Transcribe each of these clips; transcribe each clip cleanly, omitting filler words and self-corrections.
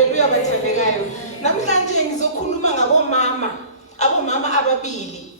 Haleluya bathandekayo. Namhlanje ngizokhuluma abomama ababili.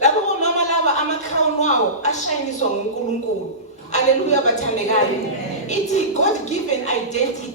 Labo bomama laba ama-crown wawo ashayiniswa nguNkulunkulu. Haleluya bathandekayo. Ithi God-given identity,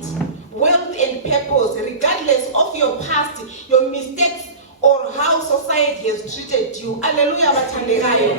wealth and purpose, regardless of your past, your mistakes, or how society has treated you. Hallelujah bathandekayo.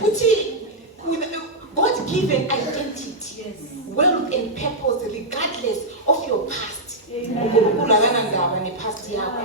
Uthi God-given identity, wealth and purpose, regardless of your past. uNkulunkulu akanandaba nepast yakho.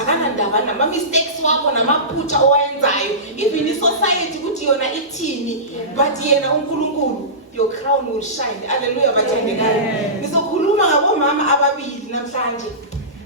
Akanandaba nama-mistakes wakho namaphutha owayenzayo. Even i-society ukuthi yona ithini, but yena uNkulunkulu, your crown will shine. Hallelujah bathandekayo. Ngizokhuluma ngabomama ababili namhlanje.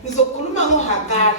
Ngizokhuluma ngoHagari.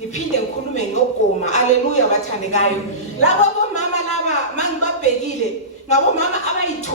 Ngiphinde ngikhulume ngogoma. Haleluya bathandekayo. Labo bomama laba mangibabhekile ngabomama abayi-2.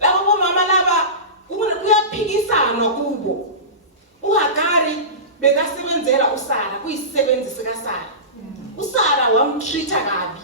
Labo bomama laba kuyaphikisana kubo. uHagari bekasebenzela uSara, kuyisisebenzi sikaSara. uSara wamtreata kabi,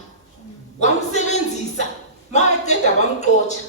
wamsebenzisa, mawaqeda wamxotsha.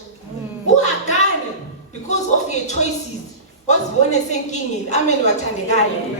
uHagari, because of her choices, wazibona esenkingeni. Amen bathandekayo.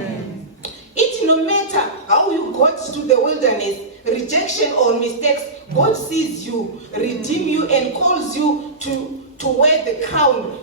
It no matter how you got to the wilderness, rejection or mistakes, God sees you, redeem you, and calls you to wear the crown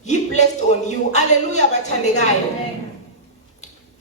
He placed on you. Hallelujah bathandekayo.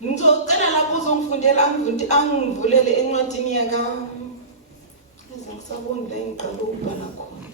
Ngizocela lapho uzongifundela angivulele encwadini yaka. Ngisabona la engiqala ukubhala khona.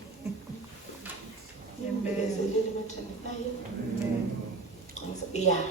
Yembelezelele bathandekayo. Yeah.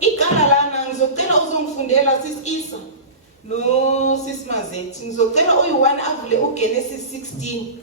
Igama lana ngizocela uzongifundela sis Isa no sis Mazethi. Ngizocela oyi-1 avule uGenesis 16.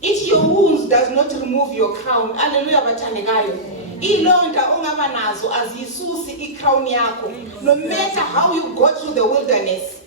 If your wounds does not remove your crown. Hallelujah bathandekayo. Ilonda ongaba nazo azisusi i-crown yakho. No matter how you go through the wilderness,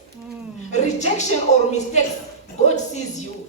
rejection or mistakes, God sees you.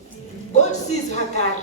God sees Hagar.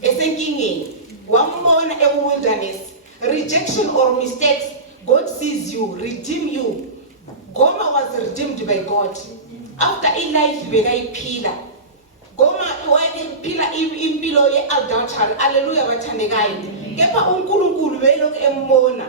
Esenkingeni wambona eku-wilderness. Rejection or mistakes, God sees you, redeem you. Goma was redeemed by God. After a life bekayiphila. Goma wayephila impilo ye-adultery. Hallelujah bathandekayo. Kepha uNkulunkulu belokhu embona.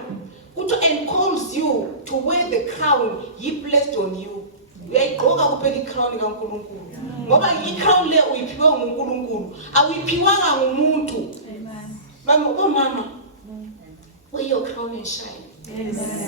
Kuthi and calls you to wear the crown He placed on you. Uyayigqoka kuphela i-crown kaNkulunkulu. Ngoba i-crown le uyiphiwe nguNkulunkulu, awuyiphiwanga ngumuntu. Mama, wear your crown and shine.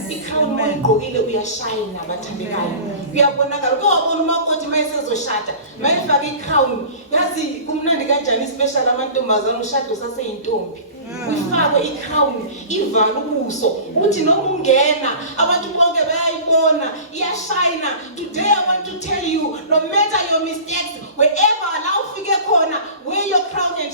I-crown oyigqokile uyashine bathandekayo. Uyabonakala kowabona umakoti mayesezoshada, mayefaka i-crown. Yazi kumnandi kanjani special amantombazana ushado saseyintombi. Uyifakwe i-crown, ivale ubuso. Uthi noma ungena, abantu bonke bayayibona, iyashina. Today I want to tell you, no matter your mistakes, wherever la ufike khona, wear your crown and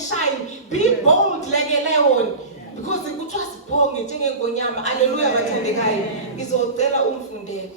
shine. Be bold like a lion. Because kuthiwa sibhonge njengengonyama. Haleluya bathandekayo. Ngizocela umfundele.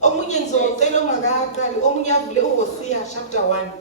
Omunye ngizocela ongakaqali, omunye avule uHosea chapter 1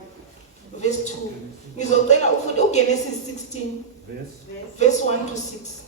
verse 2. Ngizocela ufunde uGenesis 16 verse 1 to 6.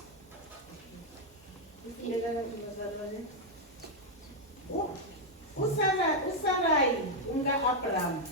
uSarai umka-Abraham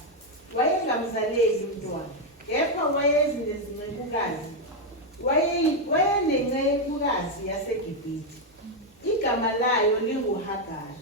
wayengamzaleli umntwana, kepha wayezinezincekukazi. Wayenencekukazi yaseGibhithe, igama layo linguHagari.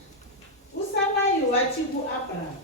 uSarai wathi ku-Abraham,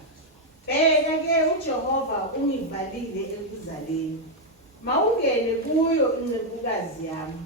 bheka-ke uJehova ungivalile ekuzaleni. Mawungene kuyo incekukazi yami,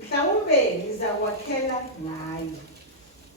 mhlawumbe ngizakwakhela ngayo.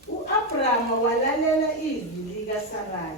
u-Abraham walalela izwi likaSarai.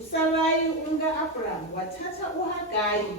uSarai umka-Abraham wathatha uHagari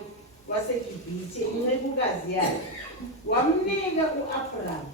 waseGibhithe incekukazi yakhe, wamnika u-Abraham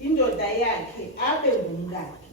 indoda yakhe abe ngumkakhe.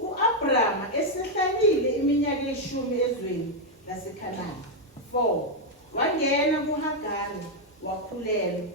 u-Abraham esehlalile iminyaka 10 ezweni laseKhanani 4, wangena kuHagari wakhulelwa.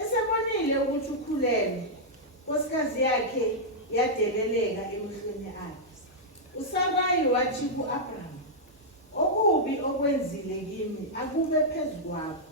Esebonile ukuthi ukhulelwe, nkosikazi yakhe yadeleleka emehlweni akhe. uSarai wathi ku-Abraham, okubi okwenzile kimi akube phezu kwakho.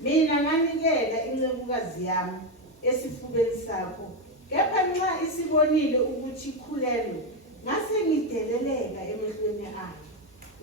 Mina nganikela incekukazi yami esifubeni sakho, kepha nxa isibonile ukuthi ikhulelwe, ngase ngideleleka emehlweni akhe.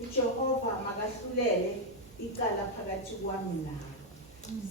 uJehova makahlulele icala phakathi kwami nawe.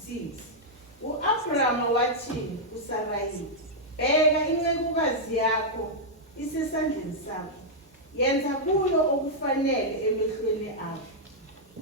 6. U-Abrama wathi kuSarayi, bheka incekukazi yakho isesandleni sakho, yenza kuyo okufanele emehlweni akho.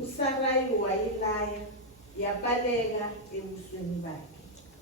USarayi wayilaya, yabaleka ebusweni bakhe.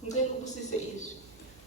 Ngicela ubusise izwi.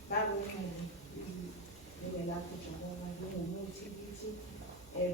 Baba uNcube, lapho Jehova ngumuthi kithi.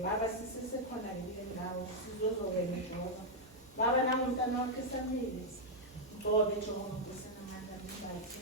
Baba sisesekhona kule ndawo sizozowena Jehova. Baba namumntana wakhe Samile. Ngcobe Jehova Nkosana amandla mbathi.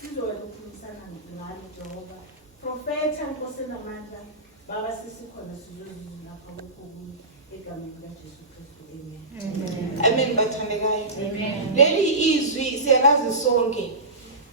Sizowena ukukhulumisana ngalo Jehova. Profeta Nkosana amandla. Baba sisikhona sizozizwa lapha kokukhulu egameni likaJesu Kristu. Amen. Amen bathandekayo. Leli izwi siyalazi sonke.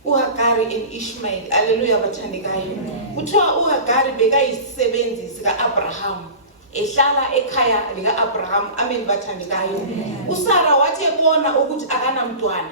uHagari and Ishmael. Hallelujah bathandekayo. Kuthiwa uHagari bekayisisebenzi sika Abraham. Ehlala ekhaya lika Abraham. Amen bathandekayo. uSara wathi ebona ukuthi akanamntwana.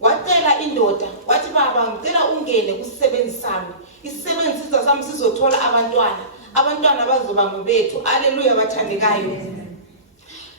Wacela indoda, wathi baba ngicela ungene kusisebenzi sami. Isisebenzi sami sizothola abantwana. Abantwana bazoba ngobethu. Hallelujah bathandekayo.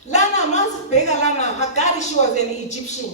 Lana masibheka lana Hagari, she was an Egyptian.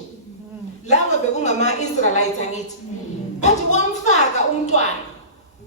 Laba bekungama Israelites angithi. Bathi wamfaka umntwana.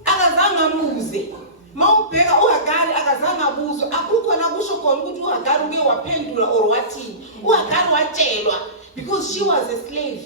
Akazange amuze. Mawubheka uHagari akazange abuzwe. Akukho la kusho khona ukuthi uHagari uke waphendula or wathini. uHagari watshelwa because she was a slave.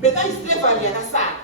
Bekayislavery yakasara.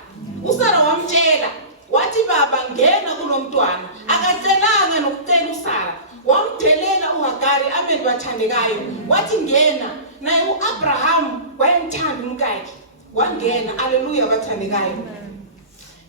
uSara wamtshela wathi baba ngena kunomntwana. Akacelanga nokucela uSara. Wamdelela uHagari. Amen bathandekayo. Wathi ngena. Naye uAbraham wayemthanda umkakhe. Wangena. Hallelujah bathandekayo.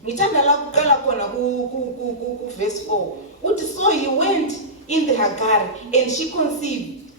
Ngithanda la kuqala khona ku verse 4. Uthi so he went in the Hagar and she conceived.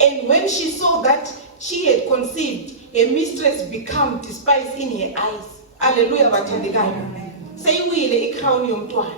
And when she saw that she had conceived, her mistress became despised in her eyes. Hallelujah bathandekayo. Seyiwile ikrown yomntwana.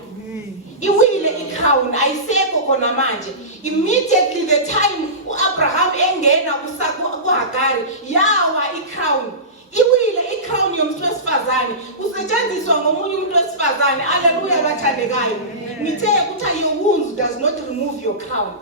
Iwile ikrown ayisekho khona manje. Immediately the time uAbraham engena kuHagari yawa ikrown. Iwile ikrown yomntu wesifazane usetshenziswa ngomunye umuntu wesifazane. Hallelujah bathandekayo. Ngithe ukuthi your wounds does not remove your crown.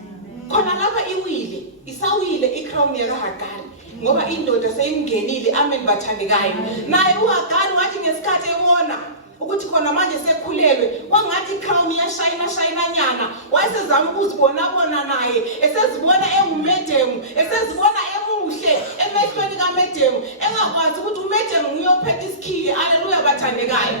Khona lapha iwile isawile ikrown yakaHagari ngoba indoda seyingenile. Amen bathandekayo. Naye uHagari wathi ngesikhathi ebona ukuthi khona manje sekhulelwe wangathi crown yashayina nyana. Wayesezama ukuzibona naye esezibona engumedemu, esezibona emuhle emehlweni kaMedemu, engakwazi ukuthi uMedemu nguyophetha isikhiye. Hallelujah bathandekayo.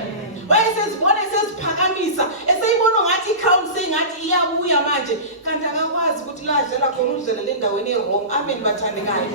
Wayesezibona eseziphakamisa eseyibona ngathi crown sengathi iyabuya manje kanti akakwazi ukuthi ladlela khona udlela le ndaweni ewrong. Amen bathandekayo.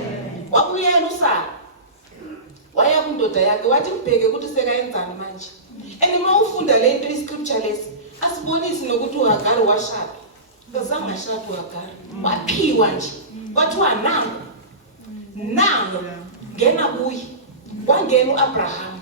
Wabuyela uSara waya kundoda yakhe wathi ubheke ukuthi sekayenzani manje. And mawufunda lento iscripture lesi asibonisi nokuthi uHagari washada. Kazange ashada uHagari. Waphiwa nje. Kwathiwa nangu ngena kuye. Wangena uAbraham.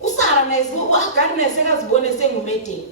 uSara naye uHagari naye sekazibone sengumedeni.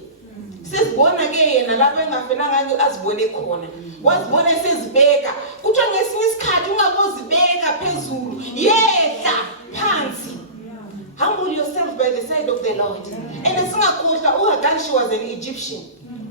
Sesibona ke yena lapho engafananga azibone khona. Wazibona sezibeka. Kuthiwa ngesinye isikhathi ungabozibeka phezulu. Yehla phansi. Humble yourself by the side of the Lord. And esingakhohlwa uHagari, she was an Egyptian.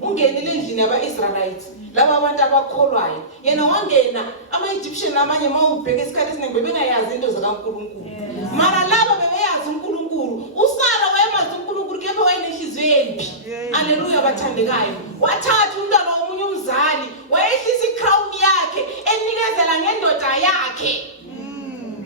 Ungenile endlini yaba-Israelites. Laba abantu abakholwayo. Yena wangena ama-Egyptian namanye mawubheka isikhathi esiningi bebengayazi into zikaNkulunkulu. Mara laba bebeyazi uNkulunkulu. uSara wayemazi uNkulunkulu kepha wayenenhliziyo embi. Hallelujah bathandekayo. Wathatha umntwana womunye umzali wayehlisa ikrown yakhe enikezela ngendoda yakhe.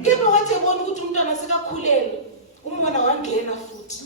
Kepha wathi ebona ukuthi umntwana sekakhulelwe. Umntwana wangena futhi.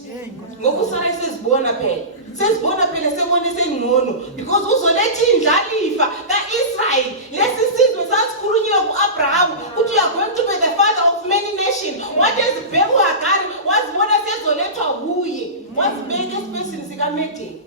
Ngoba uSara sezibona phela. Sezibona phela sebone sengcono because uzoletha indlalifa kaIsrael. Lesi sizwe sasikhulunywa kuAbraham ukuthi you are going to be the father of many nations. What is bheka uHagari wazibona sezolethwa kuye. Wazibeka esipesini sikaMedemu.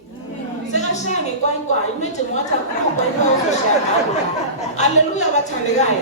Sekashaya ngekwayinkwayi uMedemu wathi akukho kwayinkwayi uzoshaya ngayo. Hallelujah bathandekayo.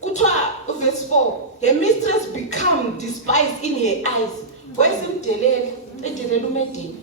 Kuthiwa verse 4, her mistress become despised in her eyes. Wayesimdelela edelela uMedemu.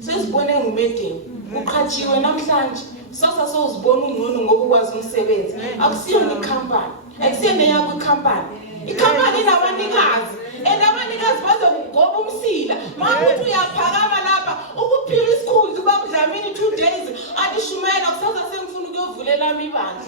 Sesibone ngumedemu. Uqhatshiwe namhlanje. Sasa sozibona ungcono ngoba ukwazi umsebenzi. Akusiyo ikhampani. Akusiyo neyakho ikhampani. Ikhampani inabanikazi. Enabanikazi bazokugoba umsila. Mawukuthi uyaphakama lapha ukuphila isikhundla kuba kudlamini 2 days. Athi shumela kusasa sengifuna ukuyovulela ibandla.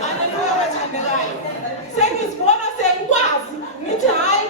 Hallelujah bathandekayo. Sengizibona sengikwazi ngithi hayi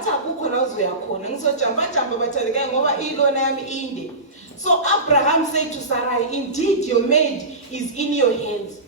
ngathi akukho la uzoya khona ngizojamba bathandekayo ngoba ilona yami inde. So Abraham said to Sarai, indeed your maid is in your hands,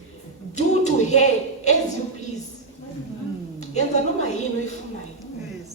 do to her as you please. Yenza noma yini uyifunayo.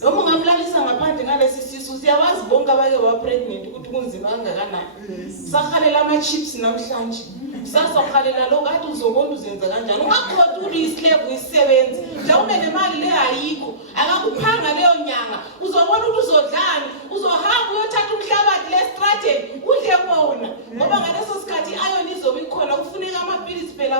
Noma ungamlalisa ngaphandle ngalesi sisu siyawazi bonke abake ba pregnant ukuthi kunzima kangakanani. Sakhalela ama chips namhlanje. Sasakhalela lo kade uzobona uzenza kanjani. Ungakhothi ukuthi islave uyisebenza. Mhlawumbe nemali le ayikho. Akakuphanga leyo nyanga. Uzobona ukuthi uzodlani. Uzohamba uyothatha umhlabathi le strategy udle bona. Ngoba ngaleso sikhathi iron izobe ikhona kufuneka amaphilisi phela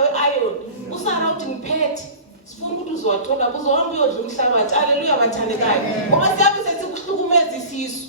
we-iron. Usara uthi ngiphethe. Sifuna ukuthi uzowathola uzohamba uyodla umhlabathi. Haleluya bathandekayo. Ngoba siyabe sesikuhlukumeza isisu.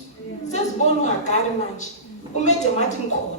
Sesibona uHagari manje. Umede mathi ngikhona.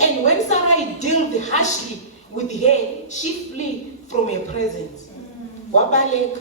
And when Sarai dealt harshly with her, she fled from her presence. Wabaleka.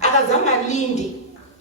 Akazama lindi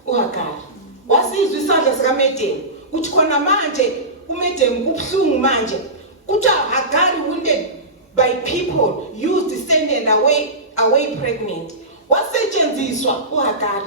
uHagari. Wasizwa isandla sikaMedem. Uthi khona manje uMedem kubhlungu manje. Uthi Hagari wounded by people used to send her away pregnant. Wasetshenziswa uHagari.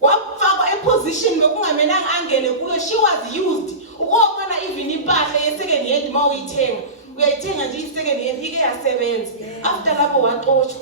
Wafakwa eposition bekungamelanga angene kuyo. She was used. Ukubona even impahla ye-second hand ma uyithenga. Uyayithenga nje i-second hand ike yasebenza. After lapho waxoshwa.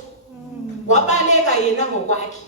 Wabaleka yena ngokwakhe.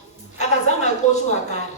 Akazange axoshwe uHagari.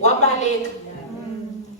Wabaleka.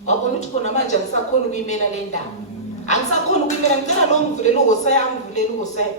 Wabona ukuthi khona manje ngisakhona ukuyimela le ndaba. Angisakhona ukuyimela ngicela lo ngivulele uHosea angivulele uHosea.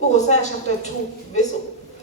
uHosea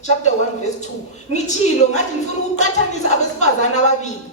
chapter 1 verse 2. Ngithilo ngathi ngifuna ukuqhathanisa abesifazana ababili.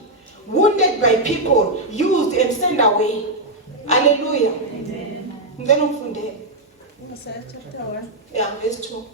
Wounded by people, used and sent away. Hallelujah. Amen. Ngicela ungifundele. Hosea chapter 1. Yeah, verse 2.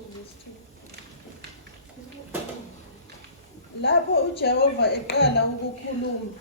Lapho uJehova eqala ukukhuluma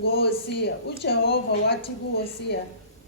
ngoHosea, uJehova wathi kuHosea,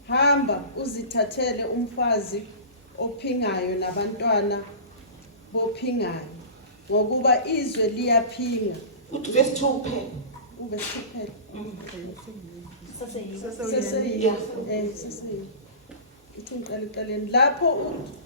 hamba uzithathele umfazi ophingayo nabantwana bophingayo, ngokuba izwe liyaphinga. Verse 2 phela. Verse 2 phela.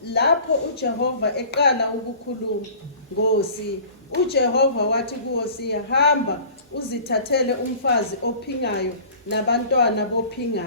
Lapho uJehova eqala ukukhuluma ngoHosea, uJehova wathi kuHosea, hamba uzithathele umfazi ophingayo nabantwana bophingayo,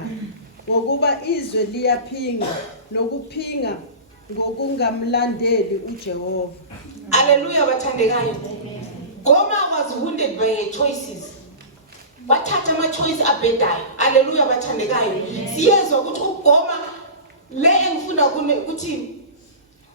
ngokuba izwe liyaphinga nokuphinga ngokungamlandeli uJehova. Hallelujah bathandekayo. Goma was wounded by her choices. Wathatha ama-choice abhedayo. Hallelujah bathandekayo. Siyezwa ukuthi uGoma le engifunda ukuthi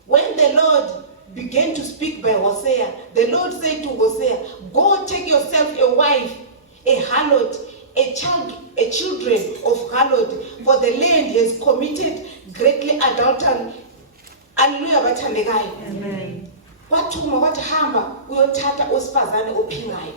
when the Lord began to speak by Hosea, the Lord said to Hosea, go take yourself a wife, a harlot, a children of harlot, for the land has committed greatly adultery. Hallelujah bathandekayo. Amen. Wathuma wathi hamba uyothatha osifazane ophingayo.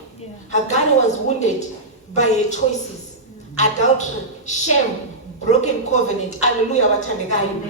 Hagari was wounded by her choices, adultery, shame, broken covenant. Hallelujah bathandekayo.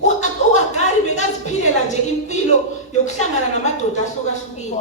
uHagari bekaziphilela nje impilo yokuhlangana namadoda ahlukahlukile.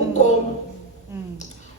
uGoma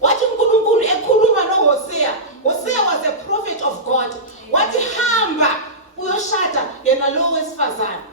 wathi uNkulunkulu ekhuluma noHosea. Hosea was a prophet of God. Wathi hamba uyoshada yena lo wesifazane.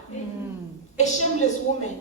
A shameless woman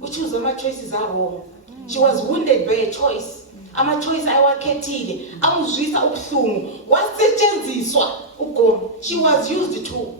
who chose ama-choices are wrong. She was wounded by a choice. Ama-choice ayiwakhethile amuzwisa ubuhlungu. Wasetshenziswa uGoma. She was used to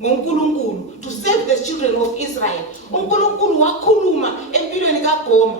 ngoNkulunkulu to save the children of Israel. uNkulunkulu wakhuluma empilweni kaGoma.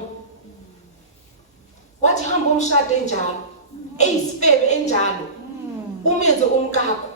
Wathi hamba umshado enjalo, eyisifebe enjalo, umenze umkakho.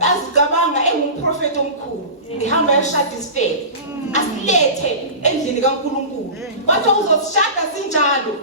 Azicabanga engumprofeti omkhulu, ngihamba eshada isifebe. Asilethe endlini kaNkulunkulu. Wathi uzosishada sinjalo.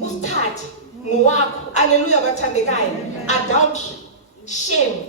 Usithathe ngowakho. Hallelujah bathandekayo. Adultery, shame.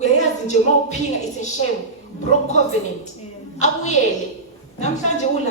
Uyayazi nje mawuphinga it's a shame. Broke covenant. Abuyele. Namhlanje ula,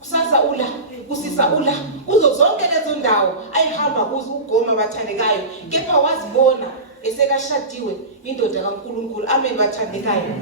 kusasa ula, kusisa ula. Kuzo zonke lezo ndawo ayihamba kuzo uGoma bathandekayo. Kepha wazibona esekashadiwe indoda kaNkulunkulu. Amen bathandekayo.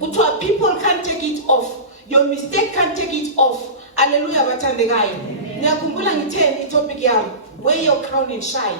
Kuthiwa people can't take it off. Your mistake can't take it off. Hallelujah bathandekayo. Ngiyakhumbula ngitheni itopic yami, wear your crown and shine.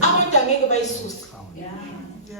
Abantu angeke bayisusa.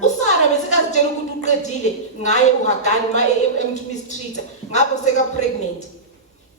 uSara besekazitshela ukuthi uqedile ngaye uHagari ma emtreat ngapho seka pregnant.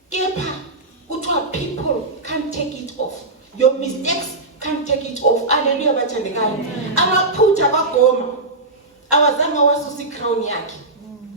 Kepha kuthiwa people can't take it off. Your mistakes can't take it off. Hallelujah bathandekayo. Amaphutha kaGoma awazange wasusa icrown yakhe.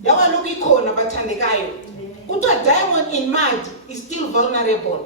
Yawa lokhu ikhona bathandekayo. Kuthiwa diamond in mud is still vulnerable.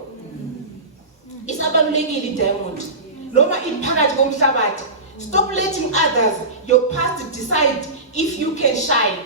Isabalulekile diamond. Noma iphakathi komhlabathi. Stop letting others, your past, decide if you can shine.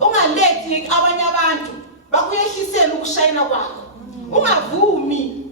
Ungalethi abanye abantu bakuyehlisela ukushayina kwakho. Ungavumi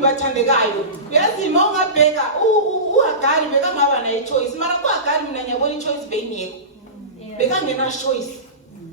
bathandekayo. Uyazi uma ungabheka uHagari bekangaba nayo choice. Mara kuHagari mina ngiyabona ichoice beyingekho. Bekangena choice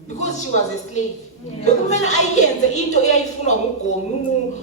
because she was a slave. Bekumele ayenze into eyayifunwa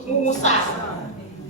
nguSara.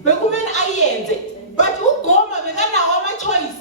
Bekumele ayenze. But uGoma bekanawo ama-choice.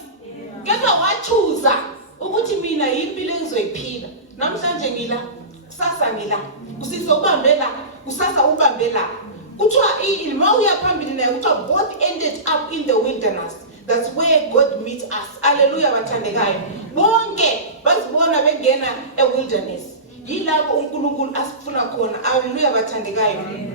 Kepha wachuza ukuthi mina yimpilo engizoyiphila. Namhlanje ngila, kusasa ngila. Kusizobambe la, kusasa ubambe la. Kuthiwa uma uya phambili naye kuthiwa both ended up in the wilderness. That's where God meets us. Hallelujah bathandekayo. Bonke bazibona bengena e-wilderness. Yilapho uNkulunkulu asifuna khona. Hallelujah bathandekayo.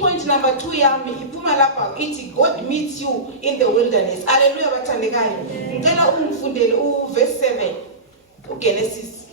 Point number 2 yami iphuma lapha ithi God meets you in the wilderness. Hallelujah bathandekayo. Ngicela ungifundele uverse 7 uGenesis.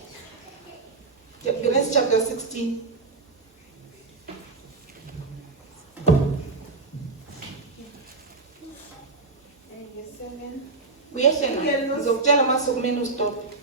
Genesis chapter 16. Uyehlena ngizokutshela masukumeni ustop.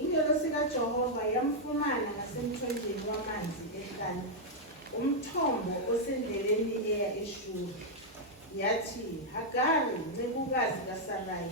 Ingelosi kaJehova yamfumana ngasemthonjeni wamanzi ehlane. Umthombo osendleleni eya eShuri. Yathi, Hagari, ncekukazi kaSarai,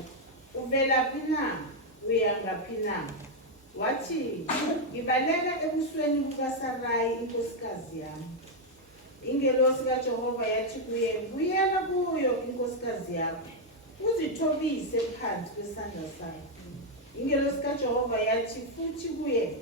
uvelaphi na? Uyangaphi na? Wathi, ngibaleka ebusweni bukaSarai inkosikazi yami. Ingelosi kaJehova yathi kuye, buyela kuyo inkosikazi yakho, uzithobise phansi kwesandla sayo. Ingelosi kaJehova yathi futhi kuye,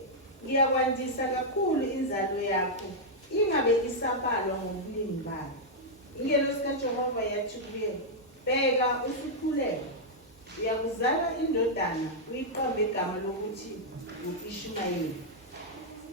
ngiyakwandisa kakhulu inzalo yakho, ingabe isabalwa ngobuningi bayo. Ingelosi kaJehova yathi kuye, bheka usukhulelwe, uyakuzala indodana, uyiqambe igama lokuthi u-Ishumayeli,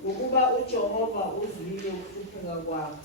ngokuba uJehova uzwile ukuhlupheka kwakho.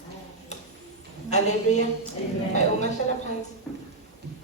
Hallelujah. Amen. Ungahlala phansi.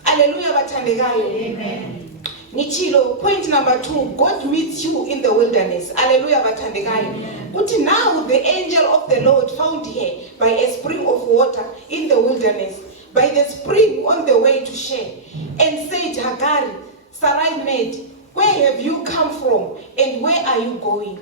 Hallelujah bathandekayo. Amen. Nichilo, point number 2, God meets you in the wilderness. Hallelujah bathandekayo. But now the angel of the Lord found her by a spring of water in the wilderness, by the spring on the way to Shem, and said, Hagari, Sarai maid, where have you come from and where are you going?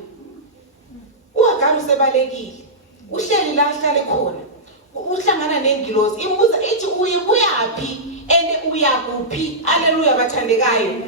uHagari usebalekile. Uhleli la ahlale khona. Uhlangana nengilosi. Imbuza ethi uyaphi and uyakuphi? Hallelujah bathandekayo.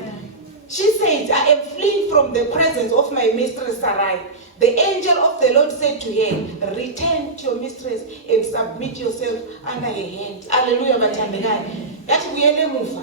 She said, I am fleeing from the presence of my mistress Sarai. The angel of the Lord said to her, return to your mistress and submit yourself under her hand. Hallelujah bathandekayo. Yathi buyela emuva.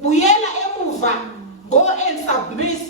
Buyela emuva. Go and submit.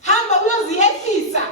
Hamba uyoziyehlisa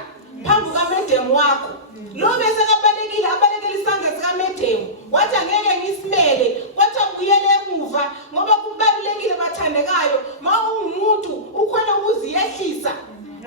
phambi kamedemu wakho. Lo bese kabalekile abalekile isandla sikaMedemu. Wathi angeke ngisimele, wathi buyele emuva ngoba kubalekile bathandekayo. Ma ungumuntu ukhona ukuziyehlisa.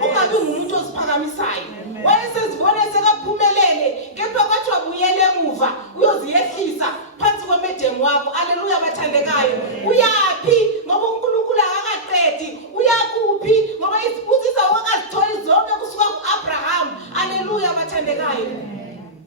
Ungabi ngumuntu oziphakamisayo. Wayesezibona sekaphumelele, kepha kwathi wabuyele emuva uyoziyehlisa phansi kwemedemu wakho. Hallelujah bathandekayo. Uyaphi ngoba uNkulunkulu akaqedi? Uyakuphi ngoba isibusisa wakazithola zonke kusuka kuAbraham. Hallelujah bathandekayo.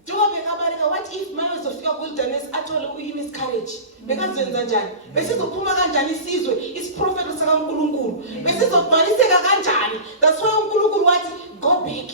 Njengoba bekabaleka wathi if maye uzofika ku-wilderness athole uyi-miscarriage, bekazenza njani? Besizophuma kanjani isizwe isiprofeto sakaNkulunkulu? Besizogcwaliseka kanjani? That's why uNkulunkulu wathi go back.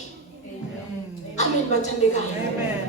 Amen bathandekayo.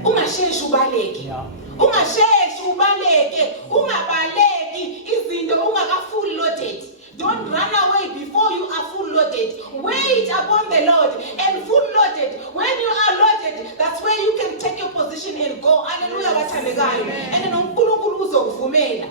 Ungasheshi ubaleke. Ungasheshi ubaleke. Ungabaleki izinto ungakafuli loaded. Don't run away before you are full loaded. Wait upon the Lord and full loaded. When you are loaded, that's where you can take your position and go. Hallelujah bathandekayo. And uNkulunkulu uzokuvumela.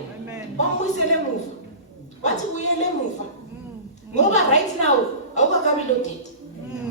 Wambuyisele emuva. Wathi buyele emuva. Ngoba right now awukakabi loaded.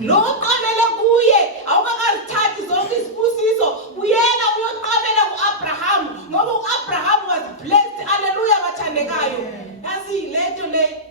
Lo qamela kuye awukakazithathi zonke isibusiso. Uyena uyoqamela kuAbraham ngoba uAbraham was blessed. Hallelujah bathandekayo. Yasi lento le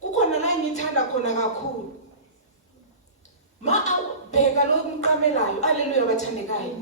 kukhona la ngithanda khona kakhulu. Ma awubheka lo umqamelayo. Hallelujah bathandekayo.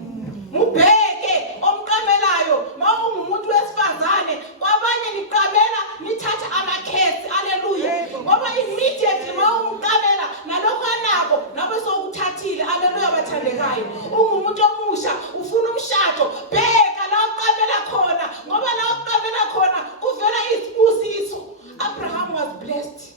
Ubheke omqamelayo ma ungumuntu wesifazane kwabanye niqabela nithatha amakhesi. Haleluya. Ngoba immediately mawumqabela nalokho anako nabe sokuthathile. Haleluya bathandekayo. Ungumuntu omusha ufuna umshado, bheka la uqabela khona ngoba la uqabela khona kuvela isibusiso. Abraham was blessed.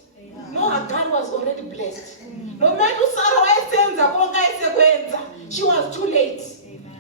No, Hagar was already blessed. No matter Sarah wayesenza konke ayesekwenza, she was too late.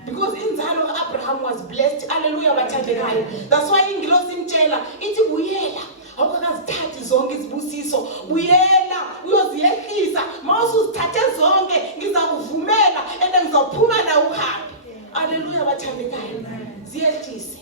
Because inzalo Abraham was blessed. Hallelujah bathandekayo. That's why ingilosi imtshela ithi buyela. Awukazithathi zonke izibusiso. Buyela uyoziyehlisa. Mawusuzithathe zonke ngizakuvumela and ngizophuma na uhambe. Hallelujah bathandekayo. Ziyehlise.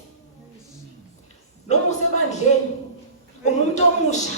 Noma usebandleni umuntu omusha,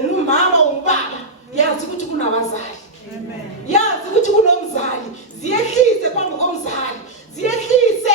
ungumama umbaba, yazi ukuthi kunabazali. Amen. Yazi ukuthi kunomzali. Ziyehlise phambi komzali. Ziyehlise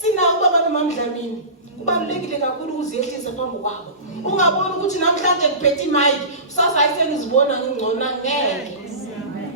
sina ubaba noMamdlamini. Kubalulekile kakhulu uziyehlise phambi kwabo. Ungabona ukuthi namhlanje ngiphethe imic, kusasa ayiseni uzibona ngingcona ngeke.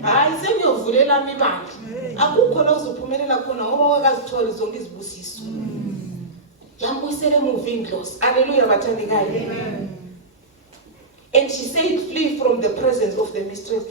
Hayi sengiyovulela imibandla. Akukho la uzophumelela khona ngoba wakazithola zonke izibusiso. Yambuyisele moving close. Hallelujah bathandekayo. Amen. And she said, flee from the presence of the mistress.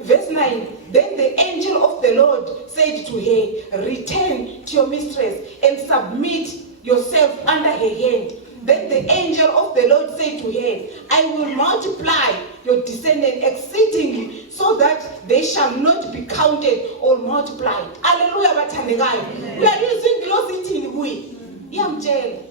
Verse 9, then the angel of the Lord said to her, return to your mistress and submit yourself under her hand. Then the angel of the Lord said to her, I will multiply your descendants exceedingly so that they shall not be counted or multiplied. Hallelujah, bathandekayo. We are using close in we. Yamtshela.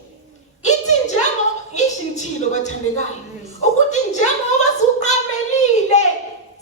Ithi njengo ishintshilo bathandekayo. Ukuthi njengoba suqamelile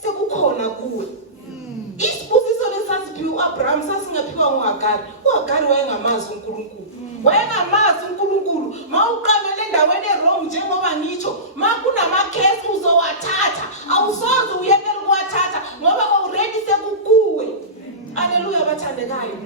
sekukhona kuwe. Isibusiso lesasiphiwa uAbraham sasingaphiwa nguHagar. uHagar wayengamazi uNkulunkulu. Wayengamazi uNkulunkulu. Mawuqamele endaweni errong njengoba ngitsho, makunamakhesi uzowathatha. Awusoze uyekele ukuwathatha ngoba already sekukuwe. Hallelujah bathandekayo.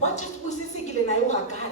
Wathi sibusisikile naye uHagar.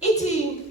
Ithi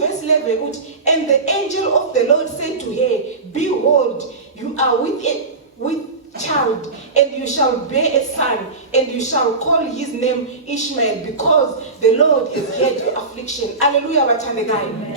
verse 11, and the angel of the Lord said to her, behold, you are with child, and you shall bear a son, and you shall call his name Ishmael, because the Lord has heard your affliction. Hallelujah bathandekayo.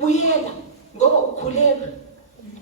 Buyela ngoba ukhulelwe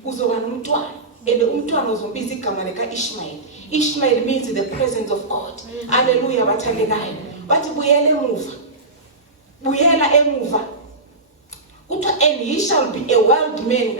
uzoba nomntwana, and umntwana uzombiza igama lika Ishmael. Ishmael means the presence of God. Hallelujah bathandekayo. Bathi buyela emuva. Buyela emuva. And he shall be a wild man.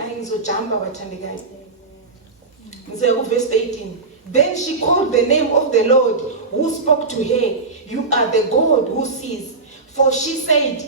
Verse 18. Then she called the name of the Lord who spoke to her. You are the God who sees. For she said,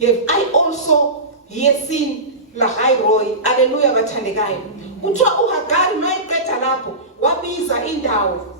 have I also here seen Lahai Roy? Hallelujah bathandekayo. Kuthiwa uHagar mayiqeda lapho wabiza indawo.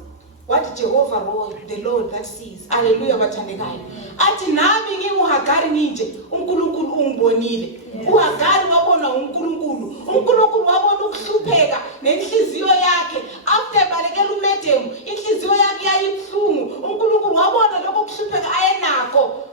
What Jehovah Roy, the Lord that sees. Hallelujah bathandekayo. Athi nami nginguHagar nje uNkulunkulu ungibonile. uHagar wabona uNkulunkulu. uNkulunkulu wabona ukuhlupheka nenhliziyo yakhe. After balekela uMedem, inhliziyo yakhe yayibhlungu. uNkulunkulu wabona lokho kuhlupheka ayenakho.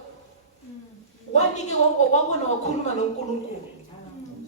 Wanike wabona wakhuluma noNkulunkulu.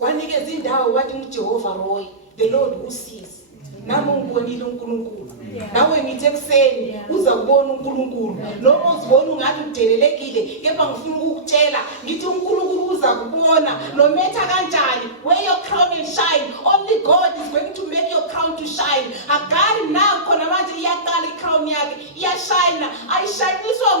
Wanikeza indawo wathi uJehovah Roy, the Lord who sees. Nami ungibonile uNkulunkulu. Nawe ngithi ekseni uza kubona uNkulunkulu. Noma uzibona ungathi udelelekile, kepha ngifuna ukukutshela ngithi uNkulunkulu uza kubona no matter kanjani. Wear your crown and shine. Only God is going to make your crown to shine. Hagar now khona manje iyaqala icrown yakhe iyashine. Ayishiniswa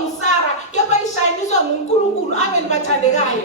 nguSara, kepha ishiniswa nguNkulunkulu. Amen bathandekayo.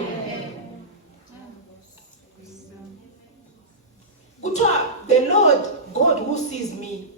Kuthiwa the Lord God who sees me.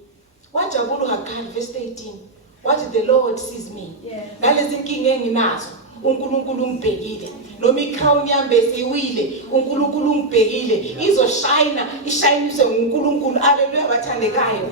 Wajabulu Hagar verse 18. What the Lord sees me. Nalezi inkinga enginazo uNkulunkulu ungibhekile. Noma icrown yami besiwile uNkulunkulu ungibhekile. Izoshina ishiniswe nguNkulunkulu. Hallelujah bathandekayo.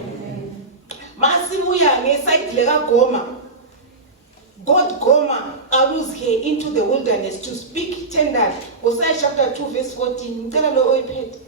Masibuya ngeside leka Goma. God Goma arose here into the wilderness to speak tenderly. Hosea chapter 2 verse 14. Ngicela lo oyiphethe.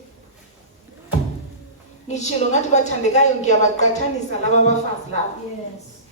Ngishilo ngathi bathandekayo ngiyabaqathanisa laba abafazi laba. Yes.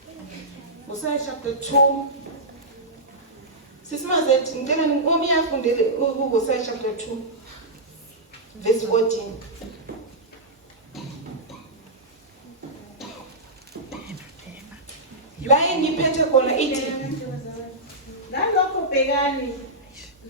Hosea chapter 2. Sisimazethi ngicela ngomi yafundele uHosea chapter 2 verse 14. La ngiphethe khona ithi nalokho bhekani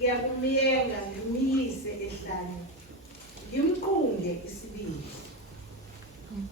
ngiyakumiyenga ngimiyise ehlane ngimqunge isibindi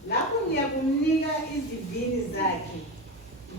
lapho ngiyakumnika izivini zakhe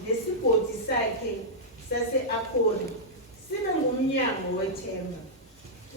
nesigodi sakhe sase-Akhori sibe ngumnyango wethemba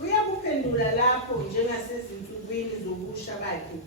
uyakuphendula lapho njengasezinsukwini zobusha bakhe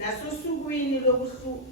nasosukwini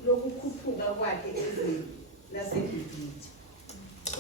lokukhuphuka kwakhe ezweni laseGibhithe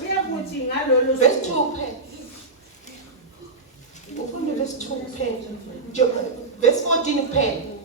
uyakuthi ngalolo Verse 2 pen. Ufunde verse 2 pen. Verse 14 pen.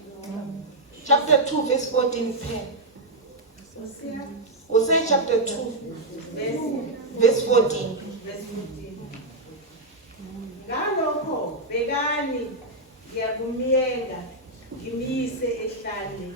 Chapter 2 verse 14 pen. Hosea chapter 2 verse 14. Ngalokho bekani ngiyakumiyenga ngimiyise ehlane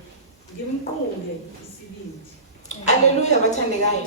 ngimqunge isibindi Hallelujah, bathandekayo.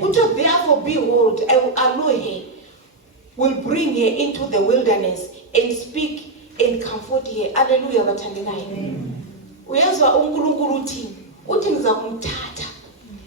Uthi therefore behold, I will allow her, will bring her into the wilderness and speak and comfort her. Hallelujah, bathandekayo. Uyezwa uNkulunkulu uthi ngiza kumthatha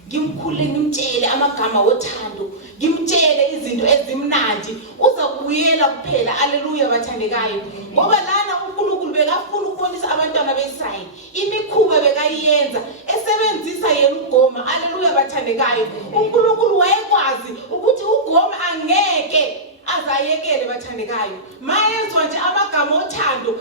ngimkhule ngimtshele amagama wothando ngimtshele izinto ezimnandi uzakubuyela kuphela. Hallelujah, bathandekayo. Ngoba lana uNkulunkulu bekafuna ukubonisa abantwana beIsrayeli imikhuba bekayenza esebenzisa yena uGoma. Hallelujah, bathandekayo. uNkulunkulu wayekwazi ukuthi uGoma angeke azayekele bathandekayo. Mayezwa nje amagama othando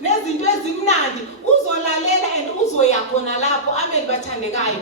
nezinto ezimnandi uzolalela and uzoya khona lapho. Amen, bathandekayo.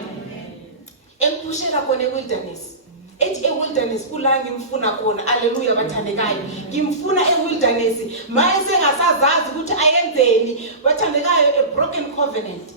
Engiphushela khona ewilderness. Ethi ewilderness kula ngimfuna khona. Hallelujah, bathandekayo. Ngimfuna ewilderness. Maye sengasazazi ukuthi ayenzeni bathandekayo, a broken covenant.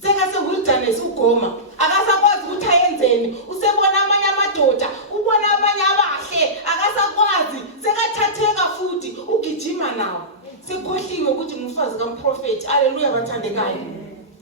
Sengase wilderness uGoma akasakwazi ukuthi ayenzeni. Usebona amanye amadoda, ubona abanye abahle, akasakwazi, sekathatheka futhi ugijima nawo. Sekhohliwe ukuthi ngumfazi kaMprofeti. Hallelujah, bathandekayo.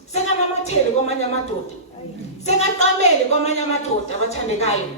Sekanamathele kwamanye amadoda. Sekaqamele kwamanye amadoda abathandekayo.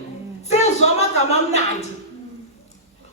Sezwa amagama amnandi.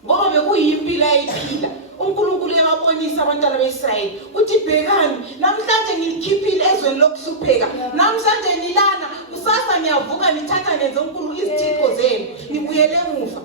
Ngoba bekuyimpilo ayiphila. uNkulunkulu uyababonisa abantwana beIsrayeli uthi bhekani namhlanje ngikhiphile ezweni lokuhlupheka. Namhlanje nilana kusasa niyavuka nithatha nenze uNkulunkulu izithixo zenu nibuyele emuva.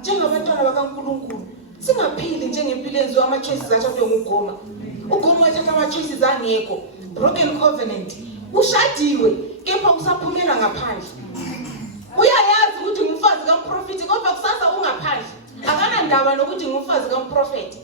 Njengabantwana bakaNkulunkulu singaphili njengempilo enziwa ama-choices athathwe nguGoma. uGoma wathatha ama-choices angekho. Broken covenant. Ushadiwe kepha usaphumela ngaphandle. Uyayazi ukuthi ngumfazi kaMprofeti kodwa kusasa ungaphandle. Akana ndaba nokuthi ngumfazi kaMprofeti.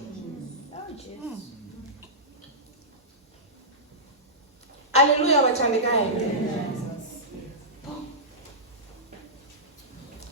Hallelujah, bathandekayo.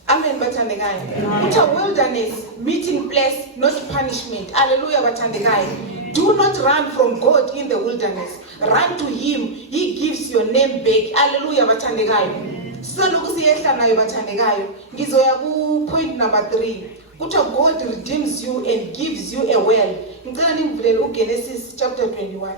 Amen, bathandekayo. It's a wilderness meeting place, not punishment. Hallelujah, bathandekayo. Do not run from God in the wilderness. Run to Him. He gives your name back. Hallelujah, bathandekayo. Saloku siyehla nayo bathandekayo. Ngizoya ku point number 3. Kuthi God redeems you and gives you a well. Ngicela nivulele uGenesis chapter 21.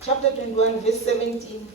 Chapter 21 verse 17.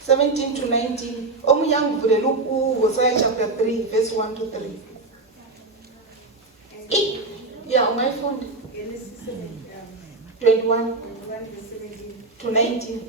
17 to 19. Omunye angivulele uHosea chapter 3 verse 1 to 3. Yeah, on my phone. Genesis 21 verse 17 to 19.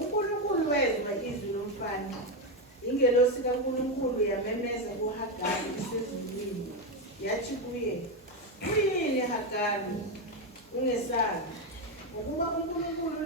uNkulunkulu wezwa izwi lomfana ingelosi kaNkulunkulu yamemeza kuHagari isezulwini yathi kuye kuyini Hagari ungesabi ngokuba uNkulunkulu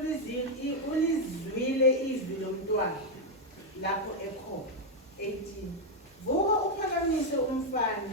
ulizwile izwi lomntwana lapho ekhona. 18 vuka uphakamise umfana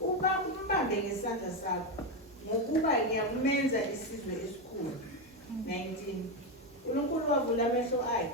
umbambe ngesandla sakho ngokuba ngiyakumenza isizwe esikhulu. 19 uNkulunkulu wavula amehlo akhe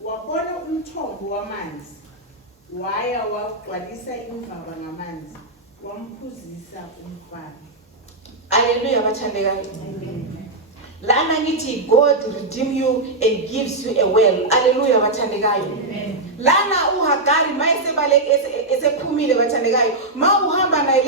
wabona umthombo wamanzi waya wagcwalisa imvaba ngamanzi wamphuzisa umfana. Hallelujah, bathandekayo. Lana ngithi God redeem you and gives you a well. Hallelujah, bathandekayo. Lana uHagari mayesebaleke esephumile bathandekayo. Ma uhamba naye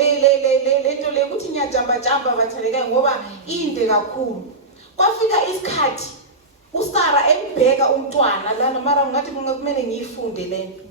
lento le kuthi nyajamba jamba bathandekayo ngoba inde kakhulu. Kwafika isikhathi uSara embheka umntwana lana mara ngathi kumele ngiyifunde lento.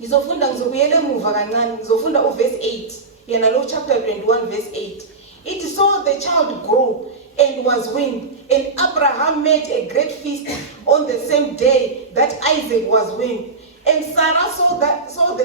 Ngizobuyela emuva kancane ngizofunda uverse 8. Yena lo chapter 21 verse 8. It so the child grew and was weaned. And Abraham made a great feast on the same day that Isaac was weaned. And Sarah saw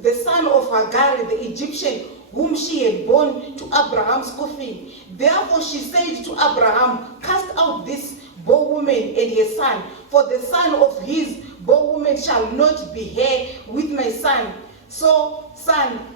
the son of Hagar, the Egyptian, whom she had born to Abraham's coffin. Therefore she said to Abraham, cast out this bondwoman and her son, for the son of his bondwoman shall not be heir with my son,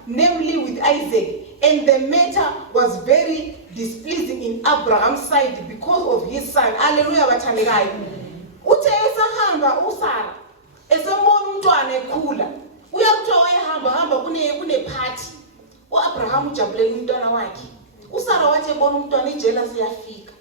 namely with Isaac. And the matter was very displeasing in Abraham's sight because of his son. Hallelujah, bathandekayo. Uthe esahamba uSara esembona umntwana ekhula. Uyakuthiwa wayehamba kune party. uAbraham ujabulela umntwana wakhe. uSara wathi ebona umntwana ijealousy yafika.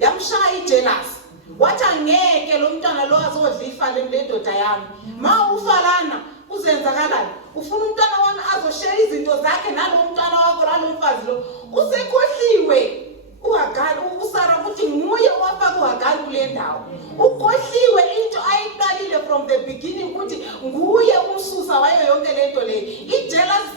Yamshaya ijealousy. Wathi angeke lo mntwana lo azodla ifa lendoda yami. Ma ufalana uzenzakalayo. Ufuna umntwana wami azoshare izinto zakhe nalo mntwana wakho nalo mfazi lo. Usekhohliwe. uHagar uSara uthi nguye owafaka uHagar kule ndawo. Ukhohliwe into ayiqalile from the beginning ukuthi nguye umsusa wayo yonke lento le. Ijealousy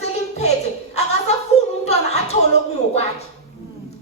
selimphethe akasafuni umntwana athole okungokwakhe.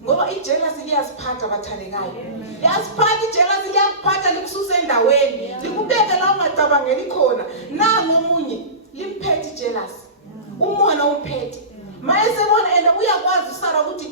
Ngoba ijealousy liyasiphatha bathandekayo. Liyasiphatha ijealousy liyakuphatha likususe endaweni. Likubeke la ungacabangeli khona. Nangu omunye limphethe ijealousy. Umona umphethe. Mayesebona ena uyakwazi uSara ukuthi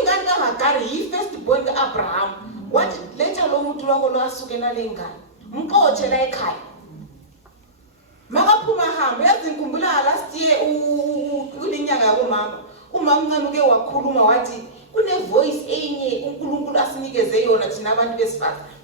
ingane kaHagar yi-first born kaAbraham. Wathi letha lo muntu wakho lo asuke nale ngane. Mqothe la ekhaya. Makaphuma hamba yazi ngikhumbula last year kulinyanga yabomama. Umama uncane uke wakhuluma wathi kune voice enye uNkulunkulu asinikeze yona thina abantu besifazane.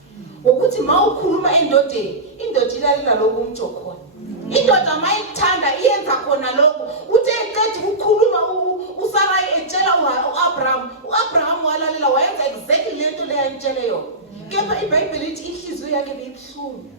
Ukuthi mawukhuluma endodeni, indoda ilalela lokho umtsho khona. Indoda mayithanda iyenza khona lokho. Uthe eqeda ukukhuluma uSara etshela uAbraham. uAbraham walalela wayenza exactly lento le ayitshele yona. Kepha iBhayibheli lithi inhliziyo yakhe beyibuhlungu.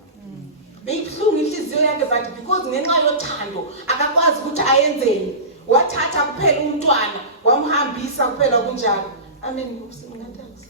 Beyibuhlungu inhliziyo yakhe but because ngenxa yothando akakwazi ukuthi ayenzeni. Wathatha kuphela umntwana wamhambisa kuphela kunjalo. Amen. Ngumsingathansi.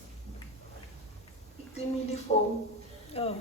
Icimile phone. Oh.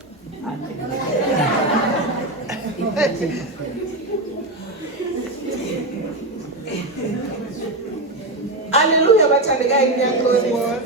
Hallelujah, bathandekayo ngiyakholisa.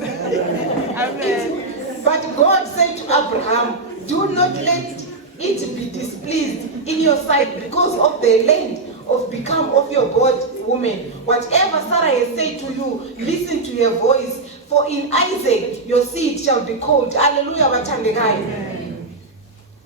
Amen. But God said to Abraham, do not let it be displeased in your sight because of the land of become of your bondwoman. Whatever Sarah has said to you, listen to her voice. For in Isaac your seed shall be called. Hallelujah, bathandekayo.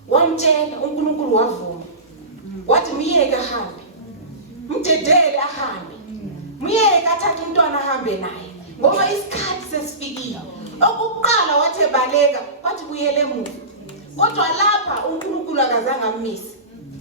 Wamtshela uNkulunkulu wavuma. Wathi miyeke ahambe. Mdedele ahambe. Miyeke athathe umntwana ahambe naye. Ngoba isikhathi sesifikile. Okuqala wathi ebaleka, wathi buyele emuva. Kodwa lapha uNkulunkulu akazange ammise.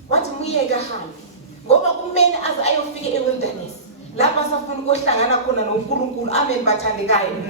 Wathi miyeke ahambe. Ngoba kumele aze ayofika ewilderness. Lapha safuna ukuhlangana khona noNkulunkulu. Amen bathandekayo.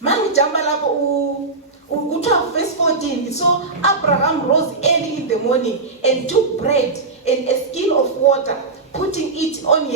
Mangijamba lapho verse 14. So Abraham rose early in the morning and took bread and a skin of water, putting it on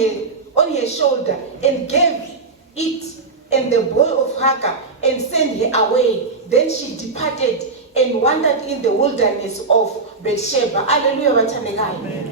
her shoulder, and gave it and the boy of Hagar and sent her away. Then she departed and wandered in the wilderness of Beersheba. Hallelujah, bathandekayo.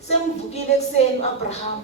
Semvukile ekuseni uAbraham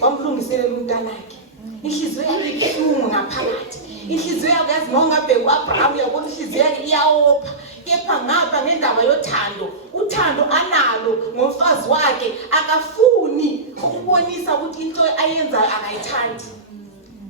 wamlungiselela umntanakhe. Inhliziyo yakhe ibuhlungu ngaphakathi. Inhliziyo yakhe yazi mawungabheka uAbraham uyabona inhliziyo yakhe iyawopha. Kepha ngapha ngendaba yothando, uthando analo ngomfazi wakhe akafuni ukubonisa ukuthi into ayenzayo akayithandi.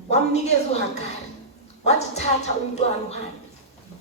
Wamnikeza uHagar. Wathi thatha umntwana uhambe.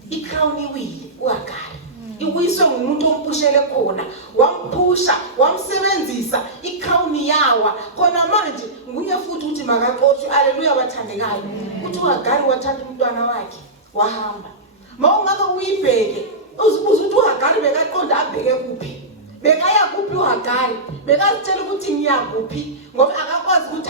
Icrown iwile uHagar. Iwiswe ngumuntu ompushele khona. Wamphusha, wamsebenzisa icrown yawa. Khona manje nguye futhi uthi makaxoshwe. Hallelujah bathandekayo. Uthi uHagar wathatha umntwana wakhe wahamba. Mawungaka uyibheke uzibuza ukuthi uHagar bekaqonda abheke kuphi. Bekaya kuphi uHagar? Bekazitshela ukuthi ngiyakuphi ngoba akakwazi ukuthi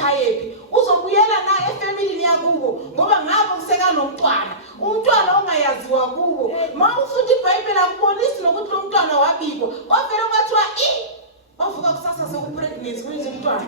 ayephi. Uzobuyela naye efamily yakubo ngoba ngapho kuseka nomntwana. Umntwana ongayaziwa kubo. Mawufunda iBhayibheli akubonisi nokuthi lo mntwana wabiko. Wavela kwathiwa wavuka kusasa sekupregnant kwenze umntwana.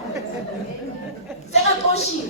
Sekaxoshiwe.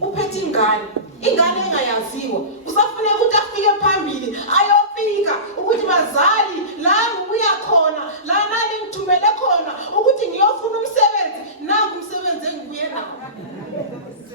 Uphethe ingane engayaziwa. Kusafuneka ukuthi afike phambili ayofika ukuthi bazali la ngibuya khona, la nani ngithumele khona ukuthi ngiyofuna umsebenzi, nangu umsebenzi engibuye nawo.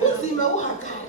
Uzima uHagar.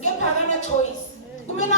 Kepha kana choice. Kumele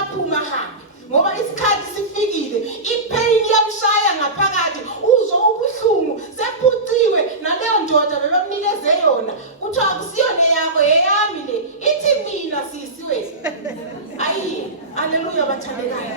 bathandekayo.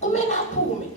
Kumele aphume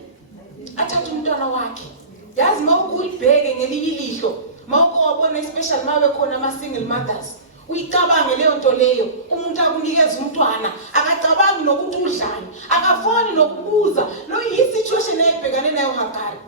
athathe umntwana wakhe. Yazi mawukubheke ngelinye ilihlo, mawukubona especially mabe khona ama-single mothers, uyicabange leyo nto leyo. Umuntu akunikeza umntwana akacabangi nokuthi udlani, akafoni nokubuza lo yi-situation ayibhekane nayo Hagari.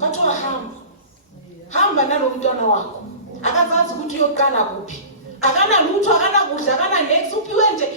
Kathiwa hamba nalo mntwana wakho, akazazi ukuthi uyoqala kuphi, akanalutho, akanakudla, akananex, uphiwe nje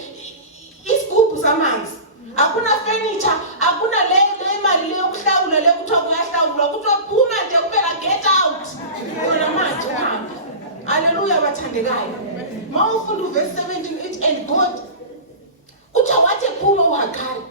isigubhu samanzi, akuna furniture, akuna le imali leyo yokuhlawula leyo kuthiwa kuyahlawulwa, kuthiwa phuma nje kuphela, get out yona manje uhamba. Haleluya bathandekayo. Mawufunda uverse 17 and God kuthiwa wathi ephuma uHagari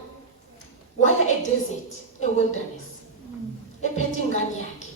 waya e-desert, e-wilderness, ephethe ingane yakhe.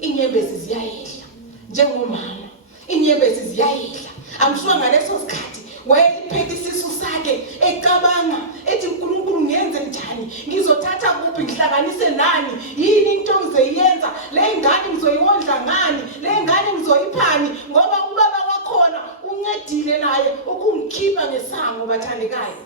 Inyembezi ziyayehla njengomama, inyembezi ziyayehla. Amshuwa ngaleso sikhathi wayephethe isisu sakhe ecabanga ethi uNkulunkulu ngenze njani, ngizothatha kuphi, ngihlanganise nani, yini into ngizoyenza, le ngane ngizoyiwondla ngani, le ngane ngizoyiphani, ngoba ubaba wakhona uncedile naye ukungikhipha ngesango bathandekayo.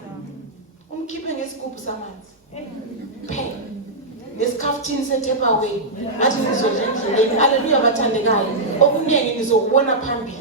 Umkhiphe ngesigubhu samanzi phela nesikhafuthini se-Tupperware, athi ngizodla endleleni. Haleluya bathandekayo. Okuningi ngizokubona phambili,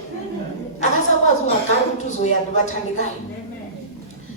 akasakwazi uHagari ukuthi uzoyaphi bathandekayo.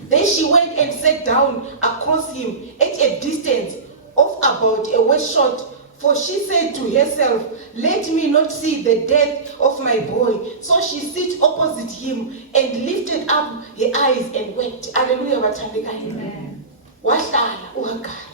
Then she went and sat down across him at a distance of about a waist short, for she said to herself, let me not see the death of my boy. So she sat opposite him and lifted up her eyes and wept. Haleluya bathandekayo. Wahlala uHagari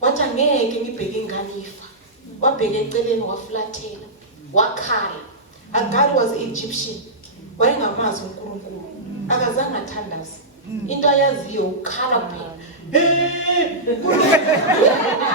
wathi angeke ngibheke ingane ifa, wabheka eceleni wafulathela wakhala. Hagari was Egyptian, wayengamazi uNkulunkulu, akazange athandaze. Into ayaziyo ukhala kuphela.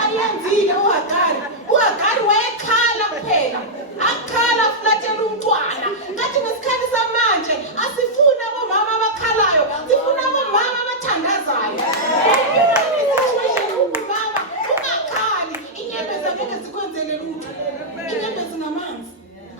Ayenzile uHagari wayekhala kuphela, akhala afulathela umntwana. Ngathi ngesikhathi samanje asifuna abomama abakhalayo, sifuna abomama abathandazayo.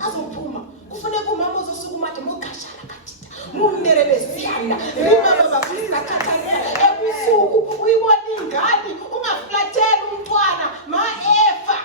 Azophuma kufuneka umama ozosukuma athi mokashana katita mundere besiyana ribaba bafisa kathathela ebusuku uyibona ingane ungafulathela umntwana ma-efa,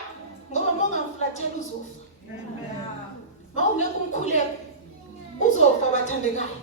ngoba mongamfulathela uzofa. Mawungeke umkhuleko uzofa bathandekayo.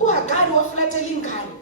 uHagari wafulathela ingane,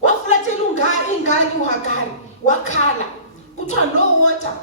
wafulathela ingane uHagari wakhala. Kuthiwa no water.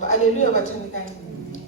Hallelujah bathandekayo.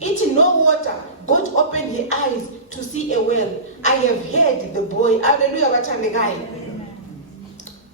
Ithi no water. God opened her eyes to see a well. I have heard the boy. Hallelujah bathandekayo.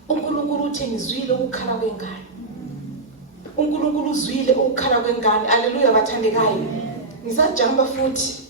uNkulunkulu uthi ngizwile ukukhala kwengane. uNkulunkulu uzwile ukukhala kwengane. Hallelujah bathandekayo. Ngisajamba futhi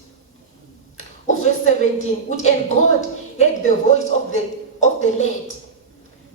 uverse 17 uthi and God heard the voice of the lad.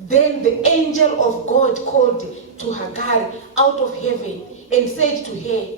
Then the angel of God called to Hagar out of heaven and said to her,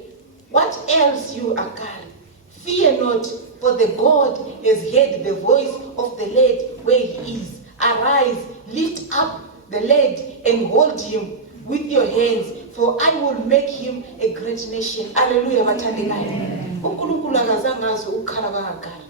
what else you, Hagar? Fear not, for the God has heard the voice of the lad where he is. Arise, lift up the lad and hold him with your hands, for I will make him a great nation. Hallelujah bathandekayo. uNkulunkulu akazange aze ukukhala kwaHagar,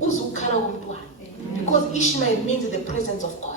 uzukukhala komntwana, because Ishmael means the presence of God.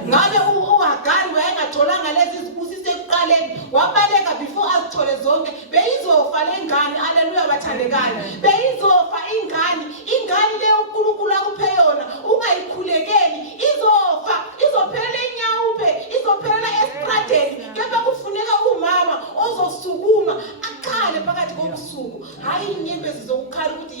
Ngabe uHagari wayengatholanga lezi zibusiso ekuqaleni, wabaleka before azithole zonke, beyizofa le ngane. Haleluya bathandekayo. Beyizofa ingane leyo uNkulunkulu akuphe yona, ungayikhulekeli, izofa, izophelela enyawuphe, izophelela estradeni. Kepha kufuneka umama ozosukuma akhale phakathi kobusuku, hayi inyembezi zokukhala ukuthi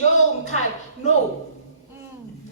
yo ngikhale. No,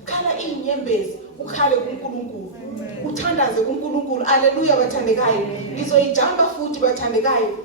khala inyembezi ukhale kuNkulunkulu, uthandaze kuNkulunkulu. Haleluya bathandekayo. Ngizoyijamba futhi bathandekayo,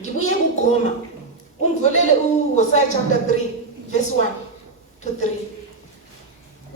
ngibuye kuGoma. Ungivulele uHosea chapter 3 verse 1 to 3.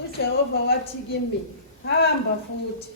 uJehova wathi kimi, hamba futhi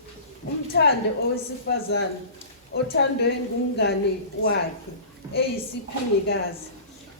umthande owesifazane othandwe ngumngane wakhe eyisikhumikazi,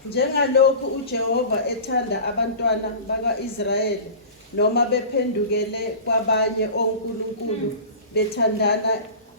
njengalokhu uJehova ethanda abantwana bakwa-Israyeli, noma bephendukele kwabanye onkulunkulu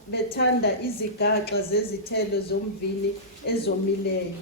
bethanda izigaxa zezithelo zomvini ezomileyo.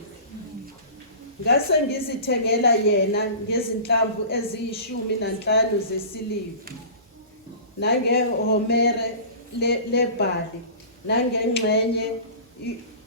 Ngase ngizithengela yena ngezinhlamvu eziyishumi nanhlanu zesiliva. nangehomere lebhali nangengxenye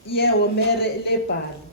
yehomere lebhali.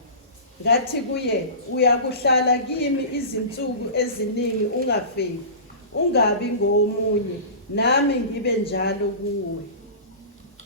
Ngathi kuye, uyakuhlala kimi izinsuku eziningi ungafeki, ungabi ngomunye, nami ngibe njalo kuwe.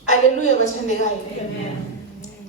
Haleluya bathandekayo. Amen.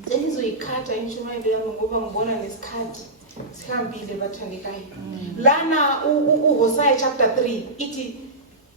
Sengizoyikhatha intshumayelo yami ngoba ngibona nesikhathi sihambile bathandekayo. Lana uHosea chapter 3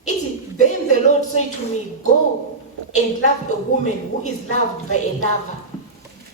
ithi then the Lord said to me, go and love a woman who is loved by a lover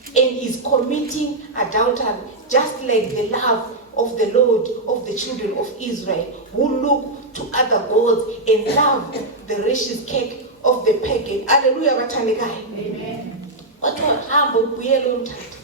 and is committing adultery, just like the love of the Lord of the children of Israel, who look to other gods and love the righteous cake of the pagan. Hallelujah bathandekayo. Amen. Wathiwa hamba ubuyele umthatha.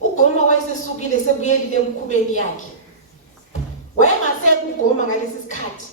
UGoma wayesesukile sebuyelile emkhubeni yakhe. Wayengasekho uGoma ngalesi sikhathi.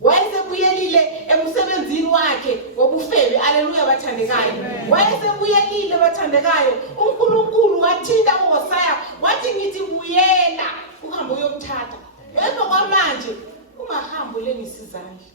Wayesebuyelile emsebenzini wakhe wobufebe. Haleluya bathandekayo. Wayesebuyelile bathandekayo. uNkulunkulu wathinta uHosea wathi ngithi buyela uhambe uyomthatha. Emva kwamanje ungahambi ulengisa izandla.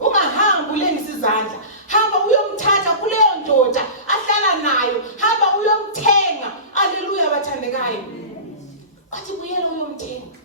Ungahambi ulengisa izandla. Hamba uyomthatha kuleyo ndoda ahlala nayo. Hamba uyomthenga. Haleluya bathandekayo. Athi buyela uyomthenga.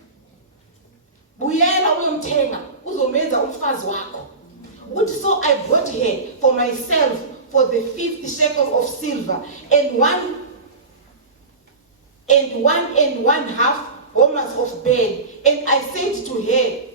Buyela uyomthenga uzomenza umfazi wakho. Uthi so I bought her for myself for the 50 shekels of silver and one and one half homers of barley. And I said to her,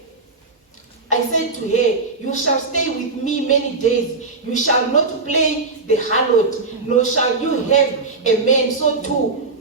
you shall stay with me many days. You shall not play the harlot, nor shall you have a man. So too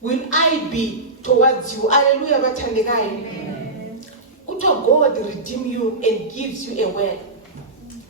will I be towards you. Hallelujah bathandekayo. Kuthiwa God redeem you and gives you a word.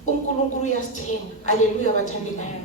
uNkulunkulu uyasithenga. Hallelujah bathandekayo.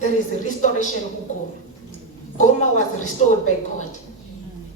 There is a restoration kuGoma. Goma was restored by God.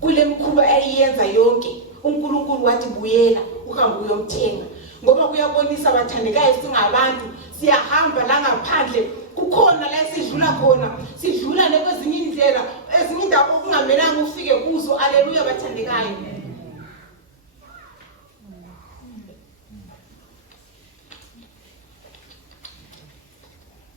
Kule mkhuba ayiyenza yonke uNkulunkulu wathi buyela uhambe uyomthenga. Ngoba kuyabonisa bathandekayo singabantu siyahamba la ngaphandle kukhona la sidlula khona sidlula nekwezinye indlela ezinye indawo okungamelanga ufike kuzo. Haleluya bathandekayo.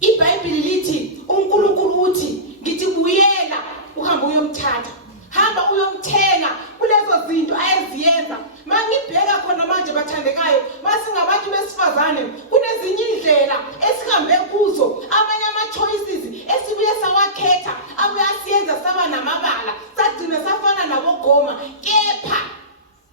iBhayibheli lithi uNkulunkulu uthi ngithi buyela uhambe uyomthatha. Hamba uyomthenga kulezo zinto ayeziyenza. Mangibheka khona manje bathandekayo masingabantu besifazane kunezinye indlela esihambe kuzo, amanye ama-choices esibuye sawakhetha abuye asiyenza saba namabala sagcina safana naboGoma. Kepha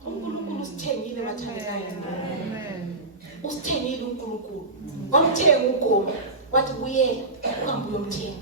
uNkulunkulu usithengile bathandekayo. Amen. Usithengile uNkulunkulu. Wamthenga uGoma wathi buyela uhambe uyomthenga.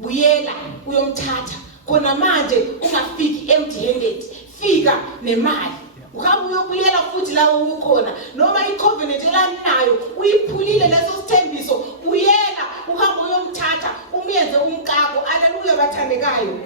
Buyela uyomthatha. Khona manje ungafiki empty handed, fika nemali. Uhambe uyobuyela futhi la ukhona noma icovenant elanayo uyiphulile leso sithembiso. Buyela uhambe uyomthatha umenze umkako. Haleluya bathandekayo.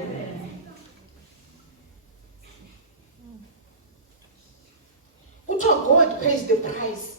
Kuthiwa God pays the price.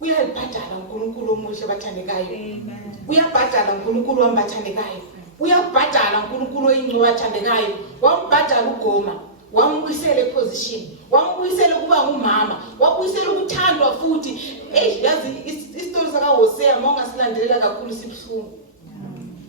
Uyabhadala uNkulunkulu omuhle bathandekayo. Amen. Uyabhadala uNkulunkulu wambathandekayo. Uyabhadala uNkulunkulu oyingcwe bathandekayo. Wambhadala uGoma, wambuyisela eposition, wambuyisela kuba ngumama, wambuyisela ukuthandwa futhi. Yazi istory sakaHosea mawungasilandelela kakhulu sibhlungu.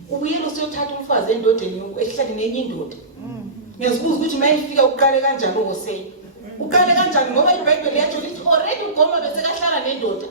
Ubuyela usiyothatha umfazi endodeni yonke ehlale nenye indoda. Ngiyazibuza ukuthi mayifika uqale kanjani uHosea. Uqale kanjani ngoba iBhayibheli yathi lithi already uGoma bese kahlala nendoda.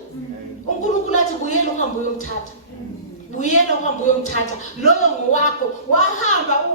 uNkulunkulu athi buyela uhambe uyomthatha. Buyela uhambe uyomthatha. Loyo ngowakho. Wahamba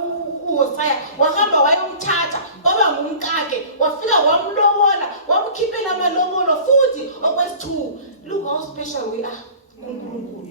uHosea, wahamba wayomthatha, kwaba ngumkakhe, wafika wamlobola, wamkhiphela amalobolo futhi okwesithu. Look how special we are kuNkulunkulu.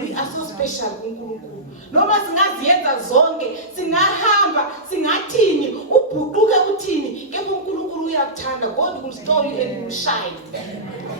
We are so special kuNkulunkulu. Noma singaziyenza zonke, singahamba, singathini, ubhuquke uthini, kepha uNkulunkulu uyakuthanda. God will restore you and you will shine.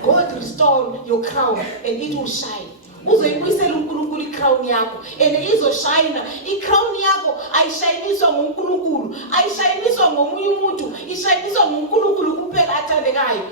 God will restore your crown and it will shine. Uzoyibuyisela uNkulunkulu icrown yakho and izoshayina. Icrown yakho ayishayiniswa nguNkulunkulu, ayishayiniswa ngomunye umuntu, ishayiniswa nguNkulunkulu kuphela athandekayo.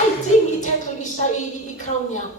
Ayidingi ititle icrown yakho.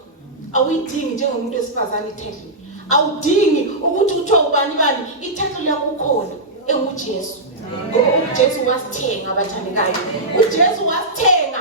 Awuyidingi njengomuntu wesifazane ititle. Awudingi ukuthi kuthiwa ubani bani, ititle yakho ukhona enguJesu. Ngoba uJesu wasithenga abathandekayo. uJesu wasithenga.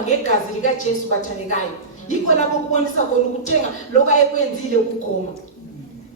waba ngegazi likaJesu bathandekayo. Yikho lapho kubonisa khona ukuthenga lokho ayekwenzile ukugoma.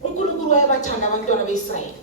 uNkulunkulu wayebathanda abantwana beIsrayeli.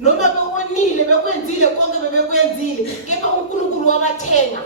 Noma bewonile bekwenzile konke bebekwenzile, kepha uNkulunkulu wabathenga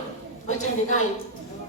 bathandekayo.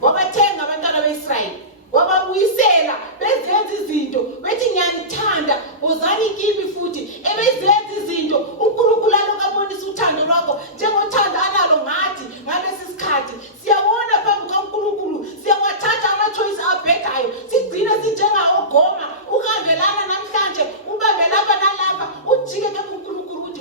Wabathenga abantwana beIsrayeli. Wababuyisela bezenza izinto bethi ngiyanithanda wozani kimi futhi ebezenza izinto uNkulunkulu alokabonisa uthando lwakho njengothando analo ngathi ngalesi sikhathi. Siyabona phambi kaNkulunkulu siyawathatha ama-choice abhedayo sigcine sinjengawo Goma ukambelana namhlanje ubambe lapha nalapha ujike ke kuNkulunkulu uthi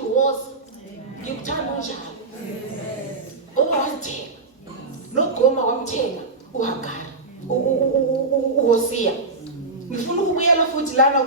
woza ngikuthanda unjalo. Owazithenga noGoma wamthenga uHagari uHosea. Ngifuna ukubuyela futhi lana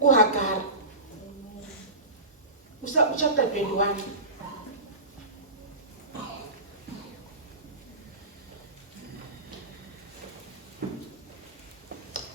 kuHagari. Chapter 21.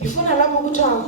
Ngifuna lapho kuthiwa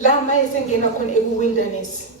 la mayesengena khona eku-wilderness.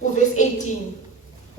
Verse 18.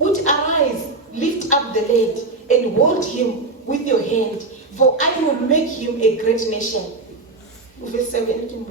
Uthi arise, lift up the lad and hold him with your hand, for I will make him a great nation. Verse 17.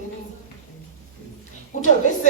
Verse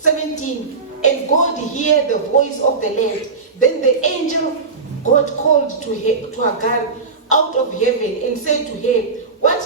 17. And God heard the voice of the lad. Then the angel God called to Hagar out of heaven and said to her, what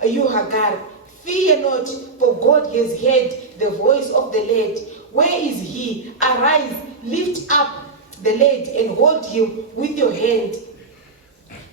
are you, Hagar? Fear not, for God has heard the voice of the lad. Where is he? Arise, lift up the lad and hold him with your hand,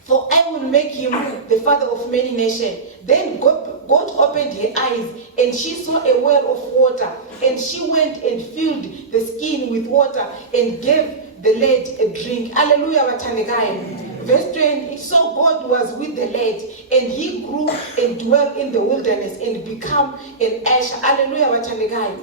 for I will make him the father of many nations. Then God opened her eyes, and she saw a well of water, and she went and filled the skin with water and gave the lad a drink. Hallelujah, bathandekayo. Verse 20, so God was with the lad, and he grew and dwelt in the wilderness and became an Asher. Hallelujah, bathandekayo.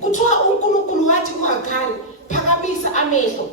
Kuthiwa uNkulunkulu wathi kuHagari, phakamisa amehlo.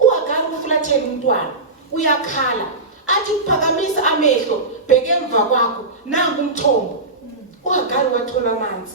uHagari ufulathela umntwana, uyakhala. Athi kuphakamisa amehlo, bheke emva kwakho, nangu umthombo. uHagari wathola amanzi.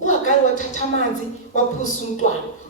uHagari wathatha amanzi, waphuza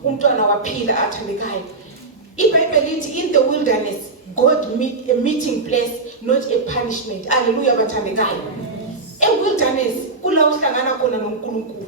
umntwana waphila athandekayo. iBhayibheli lithi in the wilderness God a meeting place, not a punishment. Hallelujah, bathandekayo. eWilderness kula uhlangana khona noNkulunkulu.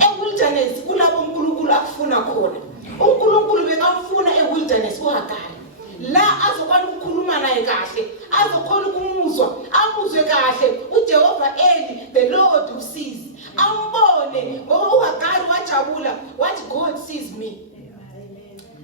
eWilderness kulapho uNkulunkulu akufuna khona. uNkulunkulu bekamfuna eWilderness uHagari. La azokwazi ukukhuluma naye kahle, azokhona ukumuzwa, amuzwe kahle uJehova Eli, the Lord who sees. Ambone ngoba uHagari wajabula, wathi God sees me.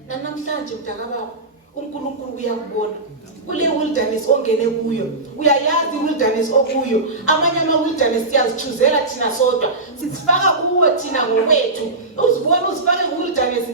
Namhlanje mntakababa uNkulunkulu uyakubona. Kule wilderness ongene kuyo, uyayazi wilderness okuyo. Amanye ama-wilderness siyazichuzela thina sodwa, sisifaka kuwe thina ngokwethu. Uzifake ku-wilderness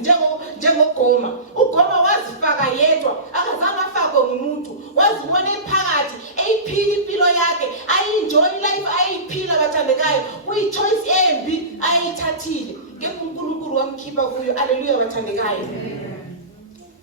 njengoGoma. uGoma wazifaka yedwa, akazange afakwe ngumuntu. Wazibona ephakathi, eyiphila impilo yakhe, ayi-enjoy life ayiphila bathandekayo. Kuyi-choice embi ayithathile, kepha uNkulunkulu wamkhipha kuyo. Hallelujah, bathandekayo.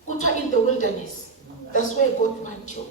Kuthiwa in the wilderness, that's where God wants you.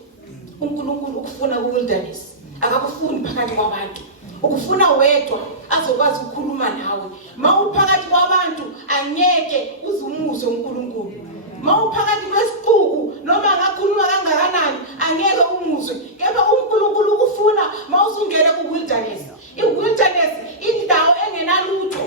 uNkulunkulu ukufuna ku-wilderness, akakufuni phakathi kwabantu. Ukufuna wedwa azokwazi ukukhuluma nawe. Mawuphakathi kwabantu angeke uzumuzwe uNkulunkulu. Mawuphakathi kwesiquku noma angakhuluma kangakanani angeke umuzwe. Kepha uNkulunkulu ukufuna mawusungena ku-wilderness. I-wilderness indawo engenalutho,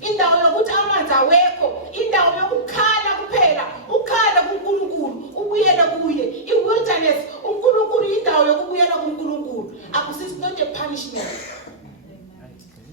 indawo yokuthi amanzi awekho, indawo yokukhala kuphela, ukhala kuNkulunkulu, ubuyela kuye. I-wilderness uNkulunkulu indawo yokubuyela kuNkulunkulu. Akusithi not a punishment.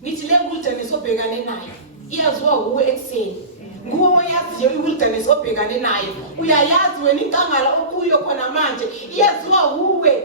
Ngithi le wilderness obhekane nayo iyaziwa uwe ekuseni. Nguwe oyaziyo i-wilderness obhekane nayo. Uyayazi wena inkangala okuyo khona manje, iyaziwa uwe.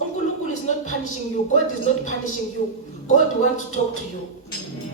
uNkulunkulu is not punishing you. God is not punishing you. God wants to talk to you.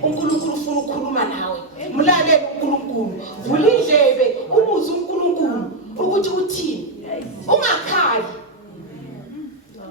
uNkulunkulu ufuna ukukhuluma nawe. Mlalele uNkulunkulu. Vula indlebe umuzwe uNkulunkulu ukuthi uthini.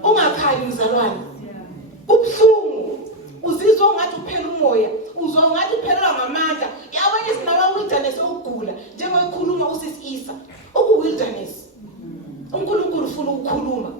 Ungakhali mzalwane. Ubhlungu. Uzizwa ungathi uphela umoya. Uzwa ungathi uphelelwa ngamandla. Abanye sinama-wilderness okugula njengokhuluma usisi Isa. Uku-wilderness. uNkulunkulu ufuna ukukhuluma.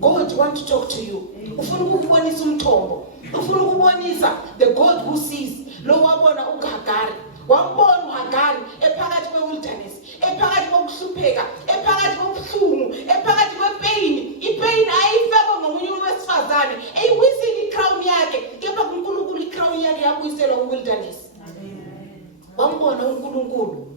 God want to talk to you. Ufuna ukubonisa umthombo. Ufuna ukubonisa the God who sees. Lo wabona uHagari. Wambona uHagari ephakathi kwe-wilderness, ephakathi kokuhlupheka, ephakathi kobuhlungu, ephakathi kwepain. Ipain ayifaka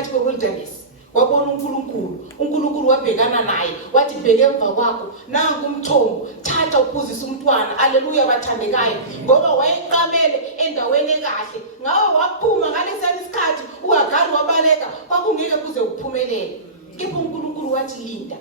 phakathi kwe-wilderness wabona uNkulunkulu wabhekana naye wathi bheke emva kwakho nangu umthombo thatha uphuzise umntwana haleluya bathandekayo ngoba wayeqamele endaweni ekahle ngawe waphuma ngalesani isikhathi uHagari wabaleka kwakungeke kuze uphumelele kepha uNkulunkulu wathi linda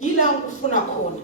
yila ngikufuna khona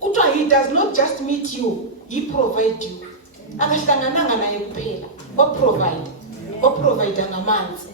kuthiwa he does not just meet you he provide you akahlangananga naye kuphela waprovide ngamanzi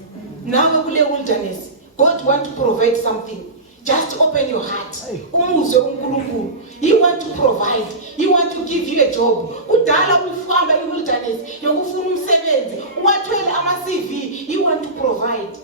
nawe kule wilderness God want to provide something just open your heart umuzwe uNkulunkulu he want to provide he want to give you a job udala ufamba iwilderness yokufuna umsebenzi ungathwele ama-CV he want to provide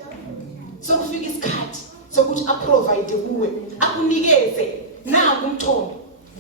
so kufika isikhathi sokuthi aprovide kuwe akunikeze nangu umthombo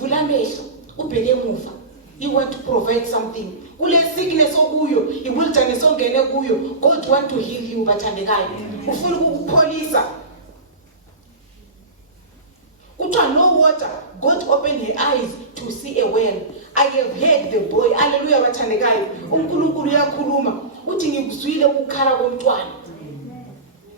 vula amehlo ubheke emuva he want to provide something kule sickness okuyo iwilderness ongene kuyo God want to heal you bathandekayo ufuna ukupholisa kuthiwa no water God open her eyes to see a well I have heard the boy haleluya bathandekayo uNkulunkulu uyakhuluma uthi ngikuzwile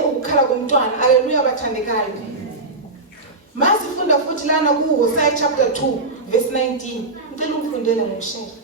ukukhala komntwana haleluya bathandekayo masifunda futhi lana kuHosea chapter 2 verse 19 ngicela umfundele ngokushela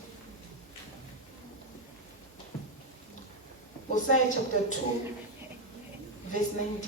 Hosea chapter 2 verse 19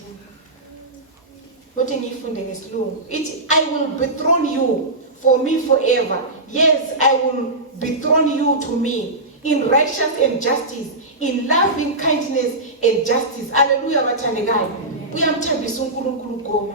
What ngiyifunde ngesilungu ithi I will bethrone you for me forever yes I will bethrone you to me in righteousness and justice in loving kindness and justice haleluya bathandekayo uyamthembisa uNkulunkulu goma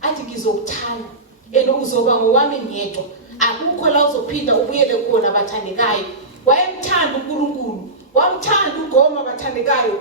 athi ngizokuthanda uzoba ngowami ngedwa akukho la uzophinda ubuyele khona bathandekayo wayemthanda uNkulunkulu wamthanda uGoma bathandekayo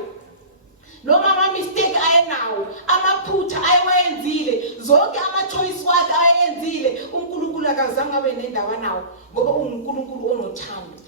noma ama mistake ayenawo amaphutha ayewenzile zonke ama choice wakhe ayenzile uNkulunkulu akazange abe nendawo nawo ngoba uNkulunkulu onothando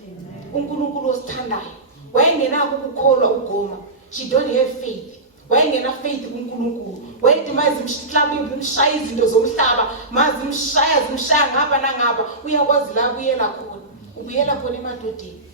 uNkulunkulu osithandayo wayengenako ukukholwa uGoma she don't have faith wayengena faith kuNkulunkulu wayethi mazimhlaba imshaya izinto zomhlaba mazimshaya ngapha nangapha uyakwazi la ubuyela khona emadodeni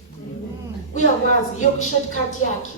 uyakwazi iyo shortcut yakhe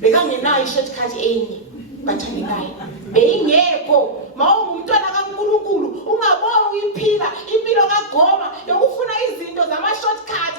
bekangenayo shortcut enye bathandekayo beyingekho mawungumntwana kaNkulunkulu ungabona uyiphila impilo kaGoma yokufuna izinto zama shortcut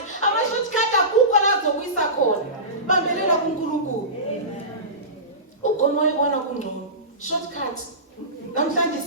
akukho la zokuyisa khona bambelela kuNkulunkulu uGoma wayebona kungcono shortcut namhlanje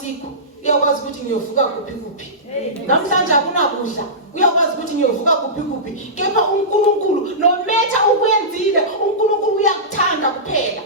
sikho uyakwazi ukuthi ngiyovuka kuphi namhlanje akunakudla uyakwazi ukuthi ngiyovuka kuphi kepha uNkulunkulu no matter ukwenzile uNkulunkulu uyakuthanda kuphela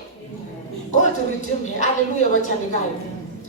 God redeem her haleluya bathandekayo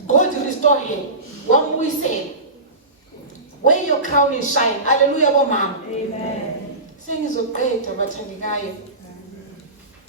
God restore her wambuyisela wear your crown and shine haleluya bomama amen sengizoqeda bathandekayo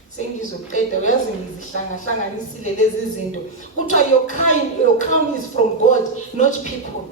sengizoqeda uyazi ngizihlanganisile lezi zinto kuthiwa your crown is from God not people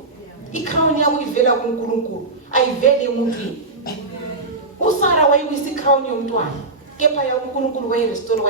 i-crown yakho ivela kuNkulunkulu ayiveli emuntwini uSara wayibuyisa i-crown yomntwana kepha uNkulunkulu wayirestore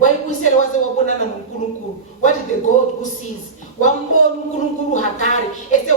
wayibuyisela waze wabonana noNkulunkulu what is the God who sees wambona uNkulunkulu uHagari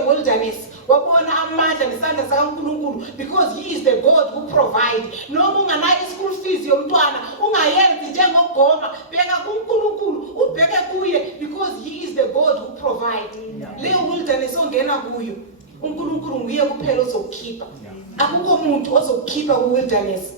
wilderness wabona amandla nesandla sikaNkulunkulu because he is the God who provide noma unganayo school fees yomntwana ungayenzi njengoGoma bheka kuNkulunkulu ubheke kuye because he is the God who provide le wilderness ongena kuyo uNkulunkulu nguye kuphela ozokukhipha akukho umuntu ozokukhipha ku wilderness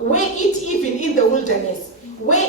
where it even in the wilderness where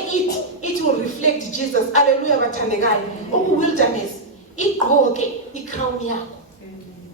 it will reflect Jesus haleluya bathandekayo uku wilderness igqoke i-crown yakho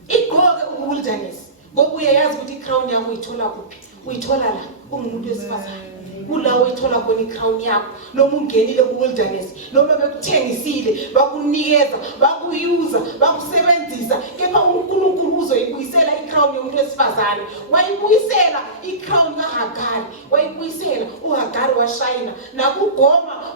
igqoke uku wilderness ngoba uyayazi ukuthi i-crown yakho uyithola kuphi uyithola la ungumuntu wesifazane kulawo uyithola khona i-crown yakho noma ungenile ku wilderness noma bekuthengisile bakunikeza bakuyuza bakusebenzisa kepha uNkulunkulu uzoyibuyisela i-crown yomuntu wesifazane wayibuyisela i-crown kaHagari wayibuyisela uHagari washayina nakuGoma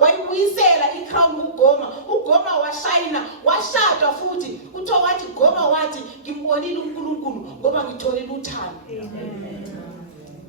wayibuyisela i-crown uGoma washayina washada futhi kuthiwa wathi Goma wathi ngimbonile uNkulunkulu ngoba ngitholile uthando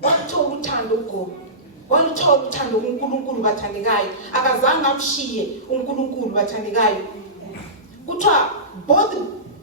wathola uthando uGoma waluthola uthando kuNkulunkulu bathandekayo akazange amshiye uNkulunkulu bathandekayo kuthiwa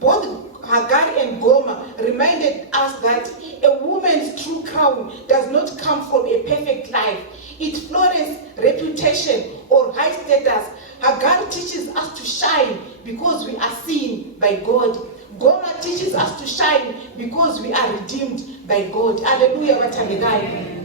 both Hagar and Gomer reminded us that a woman's true crown does not come from a perfect life. It flatters reputation or high status. Hagar teaches us to shine because we are seen by God. Gomer teaches us to shine because we are redeemed by God. Hallelujah, bathandekayo.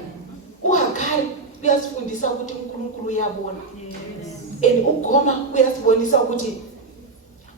uHagar uyasifundisa ukuthi uNkulunkulu uyabona. And uGomer uyasibonisa ukuthi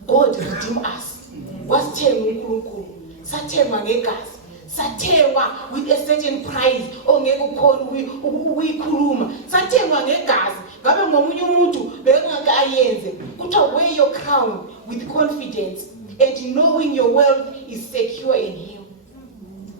God redeem us. Wasithenga uNkulunkulu. Sathengwa ngegazi. Sathengwa with a certain price ongeke ukhona ukuyikhuluma. Sathengwa ngegazi. Ngabe ngomunye umuntu bekangaka ayenze. Kuthiwa wear your crown with confidence and knowing your wealth is secure in him.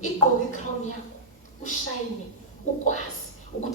Igqoke crown yakho. Ushine ukwazi ukuthi